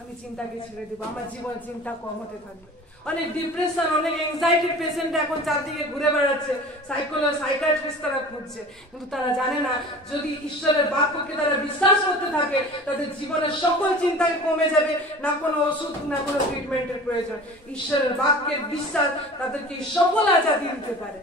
আমি চিন্তাকে ছেড়ে দেবো, আমার জীবনে চিন্তা কম হতে থাকবে। অনেক ডিপ্রেশন, অনেক এংজাইটির পেশেন্ট এখন চারদিকে ঘুরে বেড়াচ্ছে, সাইকিয়াট্রিস্ট তারা খুঁজছে, কিন্তু তারা জানে না, যদি ঈশ্বরের বাক্যকে তারা বিশ্বাস করতে থাকে, তাদের জীবনের সকল চিন্তায় কমে যাবে, না কোনো ওষুধ, না কোনো ট্রিটমেন্টের প্রয়োজন। ঈশ্বরের বাক্যের বিশ্বাস তাদেরকে সকল আজাদি দিতে পারে।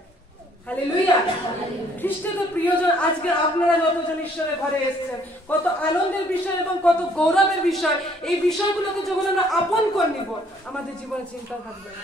হালেলুয়া। খ্রিস্টের প্রিয়জন, আজকে আপনারা যতজন ঈশ্বরের ঘরে এসেছেন, কত আনন্দের বিষয় এবং কত গৌরবের বিষয়। এই বিষয়গুলোকে যখন আমরা আপন করে নিব, আমাদের জীবনে চিন্তা থাকবে না।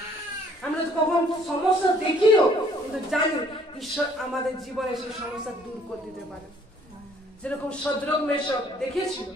আমরা কখন সমস্যা দেখিও, কিন্তু জানি ঈশ্বর আমাদের জীবনে সেই সমস্যা দূর করে দিতে পারে। যেরকম শদ্রক মেশক দেখেছিল,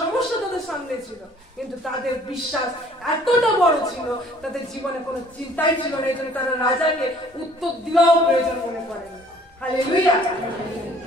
সমস্যা তাদের সামনে ছিল, কিন্তু তাদের বিশ্বাস এতটা বড় ছিল, তাদের জীবনে কোনো চিন্তাই ছিল না, এই জন্য তারা রাজাকে উত্তর দেওয়াও প্রয়োজন মনে করেন। হালেলুয়া।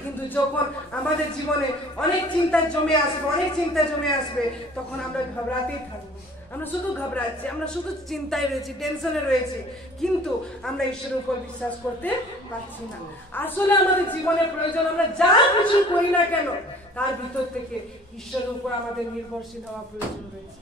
কিন্তু যখন আমাদের জীবনে অনেক চিন্তা জমে আসবে, তখন আমরা ঘবরাতেই থাকবো। আমরা শুধু ঘবরাচ্ছি, আমরা শুধু চিন্তায় রয়েছি, টেনশনে রয়েছি, কিন্তু আমরা ঈশ্বরের উপর বিশ্বাস করতে পারছি না। আসলে আমাদের জীবনের প্রয়োজন, আমরা যা কিছু করি না কেন, তার ভিতর থেকে ঈশ্বরের উপর আমাদের নির্ভরশীল হওয়া প্রয়োজন রয়েছে।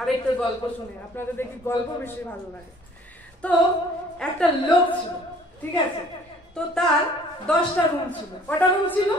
আরেকটা গল্প শুনে, আপনাদের দেখি গল্প বেশি ভালো লাগে। তো একটা লোক ছিল, ঠিক আছে, তো তার 10টা রুম ছিল। কটা রুম ছিল?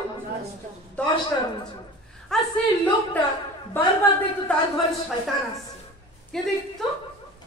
10টা রুম ছিল। আর সেই লোকটা বারবার দেখতো তার ঘরে শয়তান আসছে। কে দেখতো?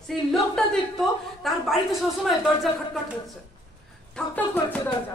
সেই লোকটা দেখতো তার বাড়িতে সবসময় দরজা খটখট হচ্ছে, ঠকঠক করছে দরজা।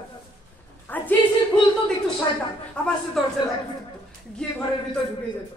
আর যে সে খুলতো দেখতো শয়তান, আবার সে দরজা লাগিয়ে দিত, গিয়ে ঘরের ভিতর ঢুকে যেত।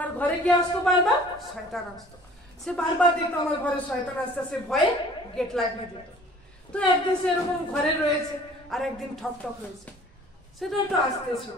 আর ঘরে গিয়ে আসতো বারবার শয়তান আসতো। সে বারবার দেখতো আমার ঘরে শয়তান আসছে, সে ভয়ে গেট লাগিয়ে দিত। তো একদিন সে এরকম ঘরে রয়েছে, আর একদিন ঠকঠক হয়েছে। সেটা একটু আসতে ছিল,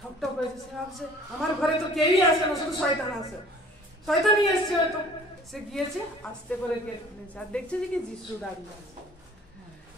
ঠকঠক হয়েছে। সে ভাবছে আমার ঘরে তো কেউই আসে না, শুধু শয়তান আসে, শয়তানই এসছে হয়তো। সে গিয়েছে, আস্তে করে গেট খুলেছে, আর দেখছে যে কি যিশু দাঁড়িয়ে আছে।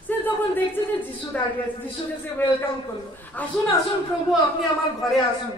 সে যখন দেখছে যে যিশু দাঁড়িয়ে আছে, যিশুকে সে ওয়েলকাম করলো, আসুন আসুন প্রভু, আপনি আমার ঘরে আসুন,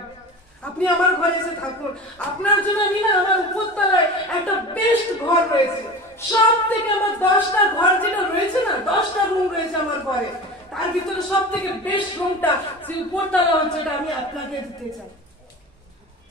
আপনি আমার ঘরে এসে থাকুন। আপনার জন্য আমি না, আমার উপরতলায় একটা বেস্ট ঘর রয়েছে, সব থেকে আমার 10টা ঘর যেটা রয়েছে না, 10টা রুম রয়েছে আমার ঘরে, তার ভিতরে সব থেকে বেস্ট রুমটা সে উপরতলা হচ্ছে, এটা আমি আপনাকে দিতে চাই।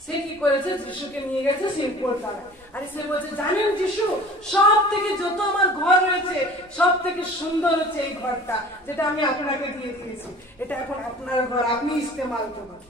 সে কি করেছে? যিশুকে নিয়ে গেছে সেই উপরতলায়। আরে সে বলছে, জানেন যিশু, সব থেকে যত আমার ঘর রয়েছে, সব থেকে সুন্দর হচ্ছে এই ঘরটা, যেটা আমি আপনাকে দিয়ে দিয়েছি। এটা এখন আপনার ঘর, আপনি ইস্তেমাল করুন।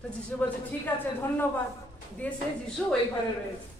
তো যিশু বলছে, ঠিক আছে, ধন্যবাদ। দিয়েছে, যিশু ওই ঘরে রয়েছে।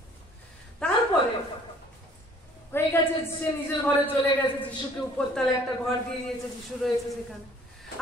তারপরে হয়ে গেছে, সে নিজের ঘরে চলে গেছে, যিশুকে উপরতলায় একটা ঘর দিয়ে দিয়েছে, যিশু রয়েছে সেখানে।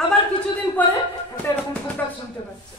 আবার কিছুদিন পরে একটা এরকম ঠকঠক শুনতে পাচ্ছে,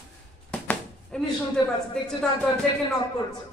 এমনি শুনতে পাচ্ছে, দেখছে তার দরজাকে নক করছে।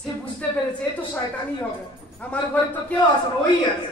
সে বুঝতে পেরেছে এ তো শয়তানই হবে, আমার ঘরে তো কেউ আসে না, ওই আছে।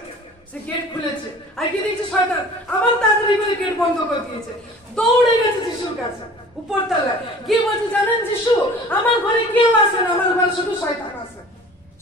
সে গেট খুলেছে, আর কি দেখছে শয়তান, আবার তাড়াতাড়ি করে গেট বন্ধ করে দিয়েছে। দৌড়ে গেছে যিশুর কাছে উপরতলায়, গিয়ে বলছে, জানেন যিশু, আমার ঘরে কেউ আসে না, আমার ঘরে শুধু শয়তান আসে,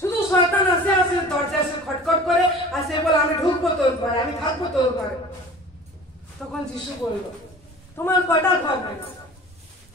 শুধু শয়তান আসে, আসে দরজা এসে খটখট করে, আর সে বলে আমি ঢুকবো তোর ঘরে, আমি থাকবো তোর ঘরে। তখন যিশু বলল, তোমার কটা ঘর রয়েছে?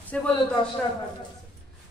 সে বললো 10টা ঘর রয়েছে।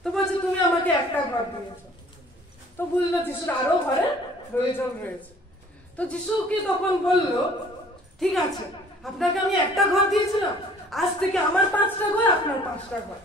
তো বলছে, তুমি আমাকে একটা ঘর দিয়েছো। তো বুঝলো যিশুর আরো ঘরে প্রয়োজন রয়েছে। তো যিশুকে তখন বললো ঠিক আছে, আপনাকে আমি একটা ঘর দিয়েছিলাম, আজ থেকে আমার 5টা ঘর, আপনার 5টা ঘর।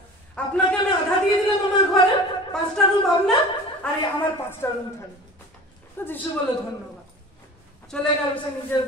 আপনাকে আমি আধা দিয়ে দিলাম আমার ঘরে, 5টা রুম আপনার, আর আমার 5টা রুম থাকবে। তো যিশু বলল ধন্যবাদ। চলে গেল সে নিজের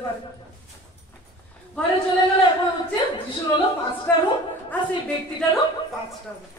ঘরে চলে গেল। এখন হচ্ছে যিশুর হলো 5টা রুম, আর সেই ব্যক্তিটারও 5টা রুম।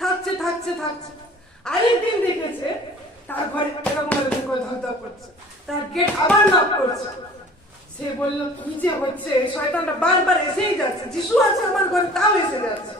থাকছে থাকছে থাকছে, আরেকদিন দেখেছে তার ঘরে এরকম করে ধরধর করছে, তার গেট আবার নক করছে। সে বলল কি যে হচ্ছে, শয়তানটা বারবার এসেই যাচ্ছে। যিশু আছে আমার ঘরে, তাও এসে যাচ্ছে।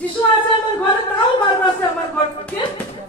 যিশু আছে আমার ঘরে, তাও বারবার সে আমার ঘর থেকে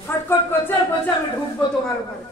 খটখট করছে আর বলছে আমি ঢুকবো তোমার ঘরে।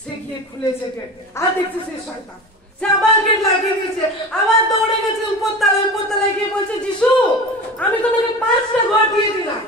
সে গিয়ে খুলেছে গেট, আর দেখছে সেই শয়তান, সে আবার গেট লাগিয়ে দিয়েছে, আবার দৌড়ে গেছে উপরতলায় গিয়ে বলছে যিশু আমি তোমাকে 5টা ঘর দিয়ে দিলাম,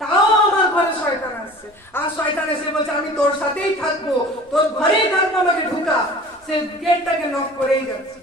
তাও আমার ঘরে শয়তান আসছে। আর শয়তান এসে বলছে আমি তোর সাথেই থাকবো, তোর ঘরেই থাকবো, আমাকে ঢুকা। সে গেটটাকে নক করেই যাচ্ছে।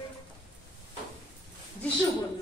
যিশু বলল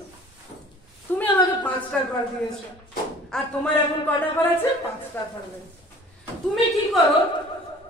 তুমি আমাকে 5টা ঘর দিয়েছো, আর তোমার এখন কয়টা ঘর আছে? 5টা ঘর রয়েছে। তুমি কি করো,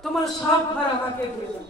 তোমার সব ঘর আমাকে দিয়ে দাও,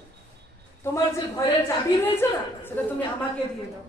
তোমার যে ঘরের চাবি রয়েছে না সেটা তুমি আমাকে দিয়ে দাও।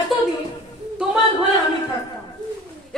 এতদিন তোমার ঘরে আমি থাকতাম,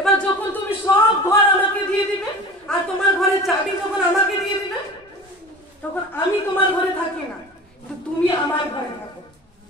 এবার যখন তুমি সব ঘর আমাকে দিয়ে দিবে আর তোমার ঘরের চাবি যখন আমাকে দিয়ে দিবে, তখন আমি তোমার ঘরে থাকি না, কিন্তু তুমি আমার ঘরে থাকো।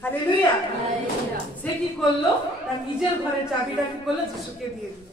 হালেলুয়া। সে কি করলো, তার নিজের ঘরের চাবিটা কি করলো, যিশুকে দিয়ে দিল।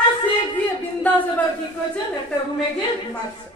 আর সে গিয়ে বিন্দাস এবার কি করেছে, একটা রুমে গিয়ে ঘুমাচ্ছে।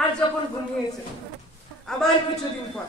আর যখন ঘুমিয়েছে, আবার কিছুদিন পর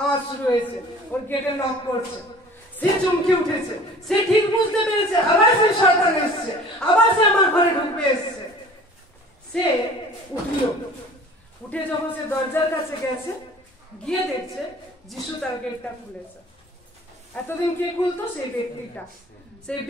আওয়াজ শুরু হয়েছে, ওর গেটে নক করছে। সে চমকে উঠেছে, সে ঠিক বুঝতে পেরেছে আবার সে শয়তান এসছে, আবার সে আমার ঘরে ঢুকবে এসছে। সে উঠল, উঠে যখন সে দরজার কাছে গেছে, গিয়ে দেখছে যিশু তার গেটটা খুলেছে। এতদিন কে খুলতো? সেই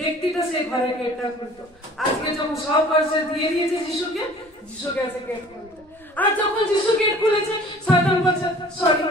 ব্যক্তিটা সেই ঘরের গেটটা খুলতো। আজকে যখন সব ঘর সে দিয়ে দিয়েছে যিশুকে, যিশু গেছে গেট খুলতে। আর যখন যিশু গেট খুলেছে, শয়তান বলছে সরি,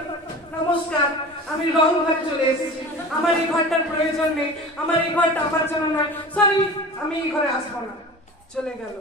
নমস্কার, আমি রং ঘরে চলে এসেছি, আমার এই ঘরটার প্রয়োজন নেই, আমার এই ঘরটা আমার জন্য নয়, সরি, আমি এই ঘরে আসবো না। চলে গেল।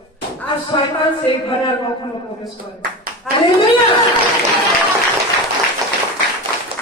আর শয়তান সেই ঘরে আর কখনো প্রবেশ করে না। হালেলুয়া।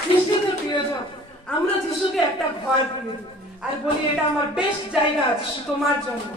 খ্রিস্টীয় প্রিয়জন, আমরা যিশুকে একটা ঘর কিনে দিই আর বলি এটা আমার বেস্ট জায়গা যিশু তোমার জন্য,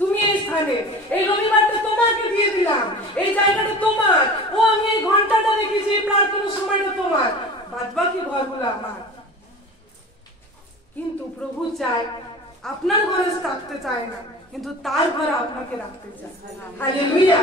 তুমি এই স্থানে, এই রবিবারটা তোমাকে দিয়ে দিলাম, এই জায়গাটা তোমার, ও আমি এই ঘন্টাটা রেখেছি, এই প্রার্থনার সময়টা তোমার, বাদবাকি ঘরগুলো আমার। কিন্তু প্রভু চায়, আপনার ঘরে থাকতে চায় না, কিন্তু তার ঘরে আপনাকে রাখতে চায়। হালেলুয়া।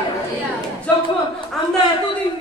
যখন আমরা এতদিন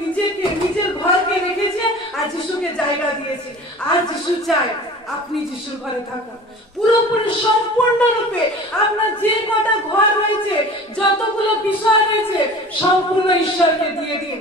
নিজের ঘরকে রেখেছি আর যিশুকে জায়গা দিয়েছি, আর যিশু চায় আপনি যিশুর ঘরে থাকুন পুরোপুরি সম্পূর্ণরূপে। আপনার যে কটা ঘর রয়েছে, যতগুলো বিষয় রয়েছে, সম্পূর্ণ ঈশ্বরকে দিয়ে দিন।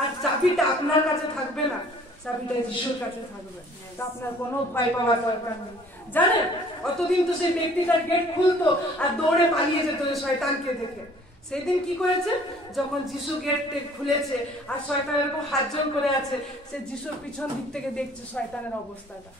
আর চাবিটা আপনার কাছে থাকবে না, চাবিটা যিশুর কাছে থাকবে। আপনার কোনো ভয় পাওয়ার দরকার নেই। জানেন, অতদিন তো সেই ব্যক্তিটার গেট খুলতো আর দৌড়ে পালিয়ে যেত শয়তানকে দেখে। সেদিন কি করেছে, যখন যিশু গেট খুলেছে আর শয়তান এরকম হাত জোড় করে আছে, সে যিশুর পিছন দিক থেকে দেখছে শয়তানের অবস্থাটা।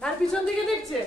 কার পিছন থেকে দেখছে?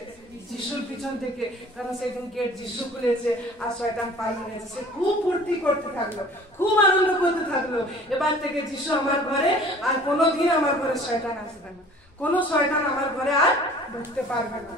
যিশুর পিছন থেকে। কারণ সেদিন গেট যিশু খুলেছে আর শয়তান পালিয়ে গেছে। সে খুব ফুর্তি করতে থাকলো, খুব আনন্দ করতে থাকলো, এবার থেকে যিশু আমার ঘরে, আর কোনোদিন আমার ঘরে শয়তান আসবে না, কোনো শয়তান আমার ঘরে আর ঢুকতে পারবে না।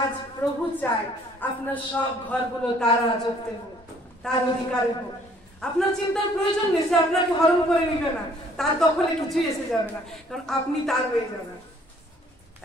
আজ প্রভু চায় আপনার সব ঘরগুলো তার রাজত্বে হোক, তার অধিকারে হোক। আপনার চিন্তার প্রয়োজন নেই, সে আপনাকে হরণ করে নিবে না, তার দখলে কিছুই এসে যাবে না, কারণ আপনি তার হয়ে যাবেন।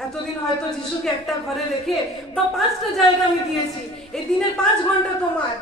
এতদিন হয়তো যিশুকে একটা ঘরে রেখে বা 5টা জায়গা আমি দিয়েছি, এই দিনের 5 ঘন্টা তোমার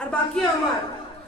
আর বাকি আমার,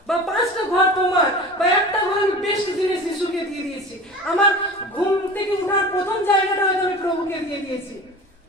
বা 5টা ঘর তোমার, বা একটা ঘর আমি বেস্ট জিনিস যিশুকে দিয়ে দিয়েছি। আমার ঘুম থেকে উঠার প্রথম জায়গাটা হয়তো আমি প্রভুকে দিয়ে দিয়েছি,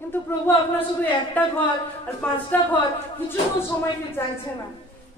কিন্তু প্রভু আপনার শুধু একটা ঘর আর 5টা ঘর কিছুক্ষণ সময়কে চাইছে না,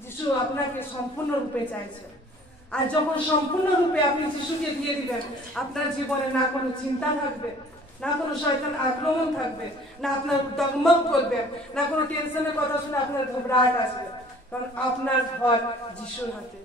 যিশু আপনাকে সম্পূর্ণ রূপে চাইছে। আর যখন সম্পূর্ণ রূপে আপনি যিশুকে দিয়ে দিবেন, আপনার জীবনে না কোনো চিন্তা থাকবে, না কোনো শয়তান আক্রমণ থাকবে, না আপনার ডগমগ করবে, না কোনো টেনশনের কথা শুনে আপনার ঘবরাহট আসবে, কারণ আপনার ঘর যিশুর হাতে।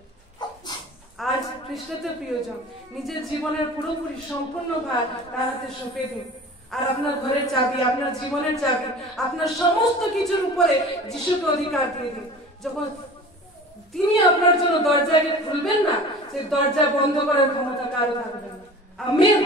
আজ খ্রিস্টতে প্রিয়জন, নিজের জীবনের পুরোপুরি সম্পূর্ণ ভার তার হাতে সঁপে দিন। আর আপনার ঘরের চাবি, আপনার জীবনের চাবি, আপনার সমস্ত কিছুর উপরে যিশুকে অধিকার দিয়ে দিন। যখন তিনি আপনার জন্য দরজাকে খুলবেন না, সেই দরজা বন্ধ করার ক্ষমতা কারো থাকবে না। আমিন।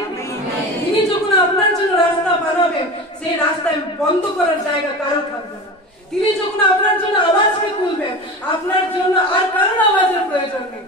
তিনি যখন আপনার জন্য রাস্তা বানাবেন, সেই রাস্তায় বন্ধ করার জায়গা কারো থাকবে না। তিনি যখন আপনার জন্য আওয়াজকে তুলবেন, আপনার জন্য আর কারোর আওয়াজের প্রয়োজন নেই।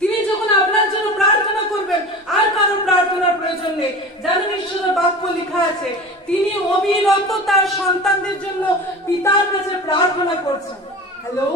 তিনি যখন আপনার জন্য প্রার্থনা করবেন, আর কারোর প্রার্থনার প্রয়োজন নেই। জানেন, ঈশ্বরের বাক্য লেখা আছে, তিনি অবিরত তার সন্তানদের জন্য পিতার কাছে প্রার্থনা করছেন। হ্যালো,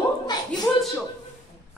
কি বলছো?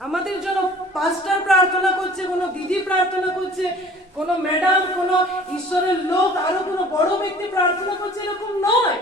আমাদের জন্য পাস্টার প্রার্থনা করছে, কোনো দিদি প্রার্থনা করছে, কোনো ম্যাডাম, কোনো ঈশ্বরের লোক, আরো কোনো বড় ব্যক্তি প্রার্থনা করছে, এরকম নয়।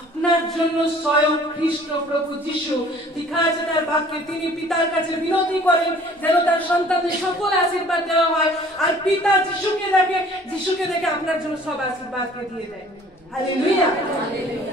আপনার জন্য স্বয়ং খ্রিস্ট প্রভু যিশু, লেখা আছে তার বাক্যে, তিনি পিতার কাছে বিনতি করেন যেন তার সন্তানদের সকল আশীর্বাদ দেওয়া হয়। আর পিতা যিশুকে দেখে আপনার জন্য সব আশীর্বাদকে দিয়ে দেয়। হালেলুয়া।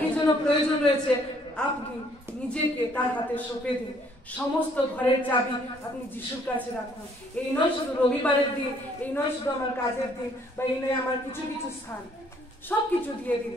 এই জন্য প্রয়োজন রয়েছে আপনি নিজেকে তার হাতে সঁপে দিন। সমস্ত ঘরের চাবি আপনি যিশুর কাছে রাখুন। এই নয় শুধু রবিবারের দিন, এই নয় শুধু আমার কাজের দিন, বা এই নয় আমার কিছু কিছু স্থান, সবকিছু দিয়ে দিন।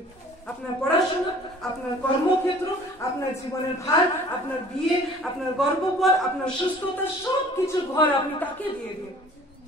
আপনার পড়াশোনা, আপনার কর্মক্ষেত্র, আপনার জীবনের ভার, আপনার বিয়ে, আপনার গর্ভপর, আপনার সুস্থতা, সবকিছু ঘর আপনি তাকে দিয়ে দিন।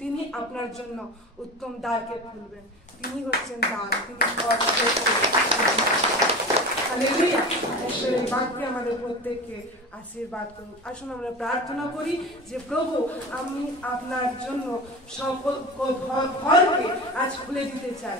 তিনি আপনার জন্য উত্তম দ্বারকে খুলবেন। তিনি হচ্ছেন দ্বার, তিনি হালেলুয়া। ঈশ্বরের বাক্যে আমাদের প্রত্যেককে আশীর্বাদ করুন। আসুন আমরা প্রার্থনা করি যে প্রভু, আমি আপনার জন্য সকল ঘরকে আজ খুলে দিতে চাই।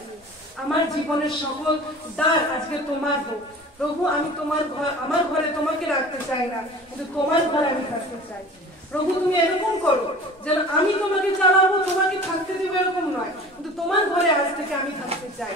আমার জীবনের সকল দ্বার আজকে তোমার হোক। প্রভু, আমি তোমার ঘর, আমার ঘরে তোমাকে রাখতে চাই না, কিন্তু তোমার ঘরে আমি থাকতে চাই। প্রভু, তুমি এরকম করো যেন আমি তোমাকে চালাবো, তোমাকে থাকতে দেবো, এরকম নয়, কিন্তু তোমার ঘরে আজ থেকে আমি থাকতে চাই।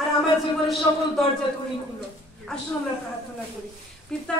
আর আমার জীবনের সকল দরজা তুমি খুলো। আসুন আমরা প্রার্থনা করি। পিতা,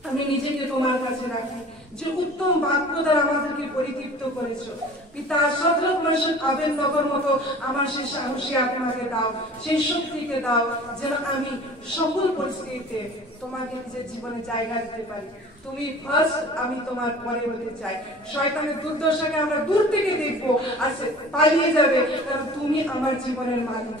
আমি নিজেকে তোমার কাছে রাখি, যে উত্তম বাক্য দ্বারা আমাদেরকে পরিতৃপ্ত করেছো। পিতা, সদরক মানুষের আবেদ নগর মতো আমার সেই সাহসী আপনাকে দাও, সেই শক্তিকে দাও, যেন আমি সকল পরিস্থিতিতে তোমাকে নিজের জীবনে জায়গা দিতে পারি। তুমি ফার্স্ট, আমি তোমার পরে হতে চাই। শয়তানের দুর্দশাকে আমরা দূর থেকে দেখবো, আর সে পালিয়ে যাবে, কারণ তুমি আমার জীবনের মালিক।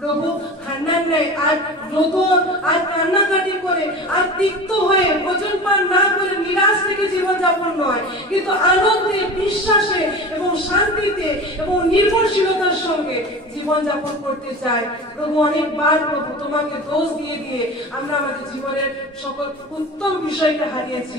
প্রভু, হান্নান নেই আর রোদন আর কান্নাকাটি করে আর তিক্ত হয়ে ভোজন পান না করে নিরাশ থেকে জীবনযাপন নয়, কিন্তু আনন্দে, বিশ্বাসে এবং শান্তিতে এবং নির্ভরশীলতার সঙ্গে জীবনযাপন করতে চাই। প্রভু, অনেকবার প্রভু তোমাকে দোষ দিয়ে দিয়ে আমরা আমাদের জীবনের সকল উত্তম বিষয়কে হারিয়েছি।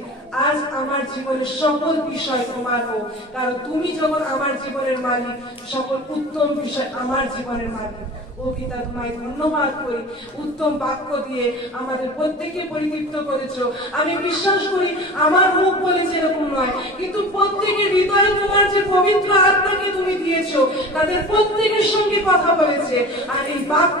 আজ আমার জীবনের সকল বিষয় তোমার হোক, কারণ তুমি যখন আমার জীবনের মালিক, সকল উত্তম বিষয় আমার জীবনের মালিক। ও পিতা, তোমায় ধন্যবাদ করি, উত্তম বাক্য দিয়ে আমাদের প্রত্যেককে পরিতৃপ্ত করেছো। আমি বিশ্বাস করি আমার মুখ বলেছে এরকম নয়, কিন্তু প্রত্যেকের হৃদয়ে তোমার যে পবিত্র আত্মাকে তুমি দিয়েছো, তাদের প্রত্যেকের সঙ্গে কথা বলেছে। আর এই বাক্য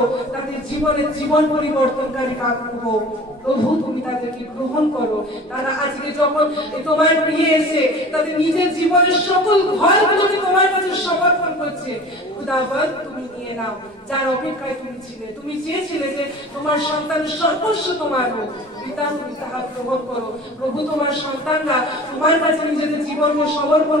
তাদের জীবনের জীবন পরিবর্তনকারী বাক্য হোক। প্রভু, তুমি তাদেরকে গ্রহণ করো। তারা আজকে যখন তোমার প্রিয়ে এসে তাদের নিজের জীবনের সকল ঘরগুলোকে তোমার কাছে সমর্পণ করছে, খুদাবদ তুমি নিয়ে নাও। যার অপেক্ষায় তুমি ছিলে, তুমি চেয়েছিলে যে তোমার সন্তানের সর্বস্ব তোমার হোক, পিতা তুমি তাহা গ্রহণ করো। প্রভু, তোমার সন্তানরা তোমার কাছে নিজেদের জীবনকে সমর্পণ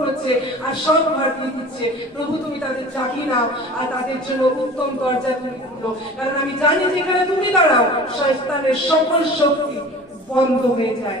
করছে আর সব ভার দিয়ে দিচ্ছে। প্রভু, তুমি তাদের চাকরি নাও আর তাদের জন্য উত্তম দরজা তুমি খুলো, কারণ আমি জানি যেখানে তুমি দাঁড়াও শয়তানের সকল শক্তি বন্ধ হয়ে যায়,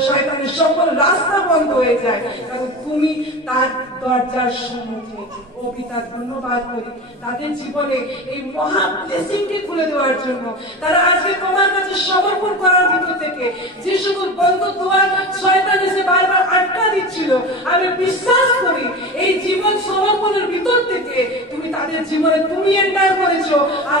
শয়তানের সকল রাস্তা বন্ধ হয়ে যায়, কারণ তুমি তার দরজার সম্মুখে। ও পিতা, ধন্যবাদ করি তাদের জীবনে এই মহা ব্লেসিংকে খুলে দেওয়ার জন্য। তারা আজকে তোমার কাছে সমর্পণ করার ভিতর থেকে যে সকল বন্ধ দুয়ার শয়তান এসে বারবার আটকা দিচ্ছিল, আমি বিশ্বাস করি এই জীবন সমর্পণের ভিতর থেকে তুমি তাদের জীবনে তুমি এন্টার করেছো, আর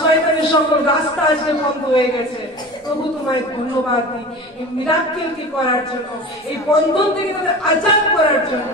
শয়তানের সকল রাস্তা আজকে বন্ধ হয়ে গেছে। প্রভু, তোমায় ধন্যবাদ দিই এই মিরাক্কেলকে করার জন্য, এই বন্ধন থেকে তাদের আজাদ করার জন্য।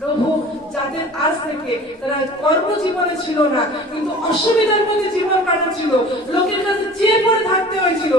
প্রভু, যাদের আজ থেকে তারা কর্মজীবনে ছিল না, কিন্তু অসুবিধার মধ্যে জীবন কাটাচ্ছিল, লোকের কাছে চেয়ে পড়ে থাকতে হয়েছিল,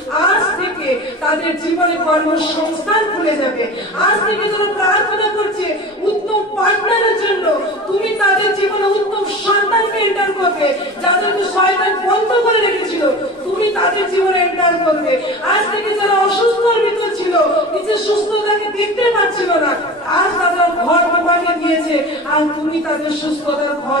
আজ থেকে তাদের জীবনে কর্মসংস্থান খুলে যাবে। আজ থেকে যারা প্রার্থনা করছে উত্তম পার্টনারের জন্য, তুমি তাদের জীবনে উত্তম সন্তানকে এন্টার করবে। যাদেরকে শয়তান বন্ধ করে রেখেছিল, তুমি তাদের জীবনে এন্টার করবে। আজ থেকে যারা অসুস্থর ভিতর ছিল, নিজের সুস্থতাকে দেখতে পাচ্ছিল না, আজ তাদের ঘর তোমাকে দিয়েছে আর তুমি তাদের সুস্থতার ঘর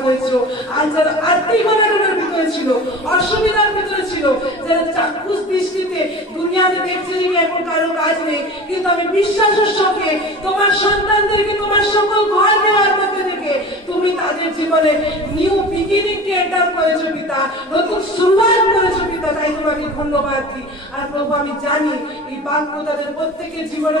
হয়েছো। আর যারা আর্থিক অনাটনের ভিতরে ছিল, অসুবিধার ভিতরে ছিল, যারা চাক্ষুষ দৃষ্টিতে দুনিয়াতে দেখছে যে এখন কারো কাজ নেই, কিন্তু আমি বিশ্বাসের সঙ্গে তোমার সন্তানদেরকে তোমার সকল ঘর দেওয়ার মধ্যে থেকে তুমি তাদের জীবনে নিউ বিগিনিং কে এন্টার করেছো পিতা, নতুন শুরুয়াত করেছো পিতা, তাই তোমাকে ধন্যবাদ দিই। আর প্রভু আমি জানি এই বাক্য তাদের প্রত্যেকের জীবনে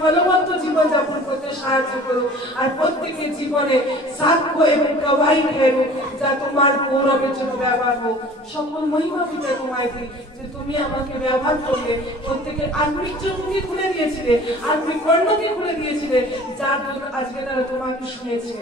ফলবন্ত জীবন যাপন করতে সাহায্য করো, আর প্রত্যেকের জীবনে সাক্ষ্য এবং গবাহি ফেরো, যা তোমার গৌরবের জন্য ব্যবহার হোক। সকল মহিমা পিতা তোমায় দিই যে তুমি আমাকে ব্যবহার করলে, প্রত্যেকের আত্মিক চোখকে খুলে দিয়েছিলে, আত্মিক কর্ণকে খুলে দিয়েছিলে, যার জন্য আজকে তারা তোমাকে শুনেছে।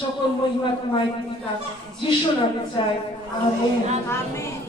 সকল মহিমা তোমায় দিই পিতা, যিশু নামে চাই, আমেন।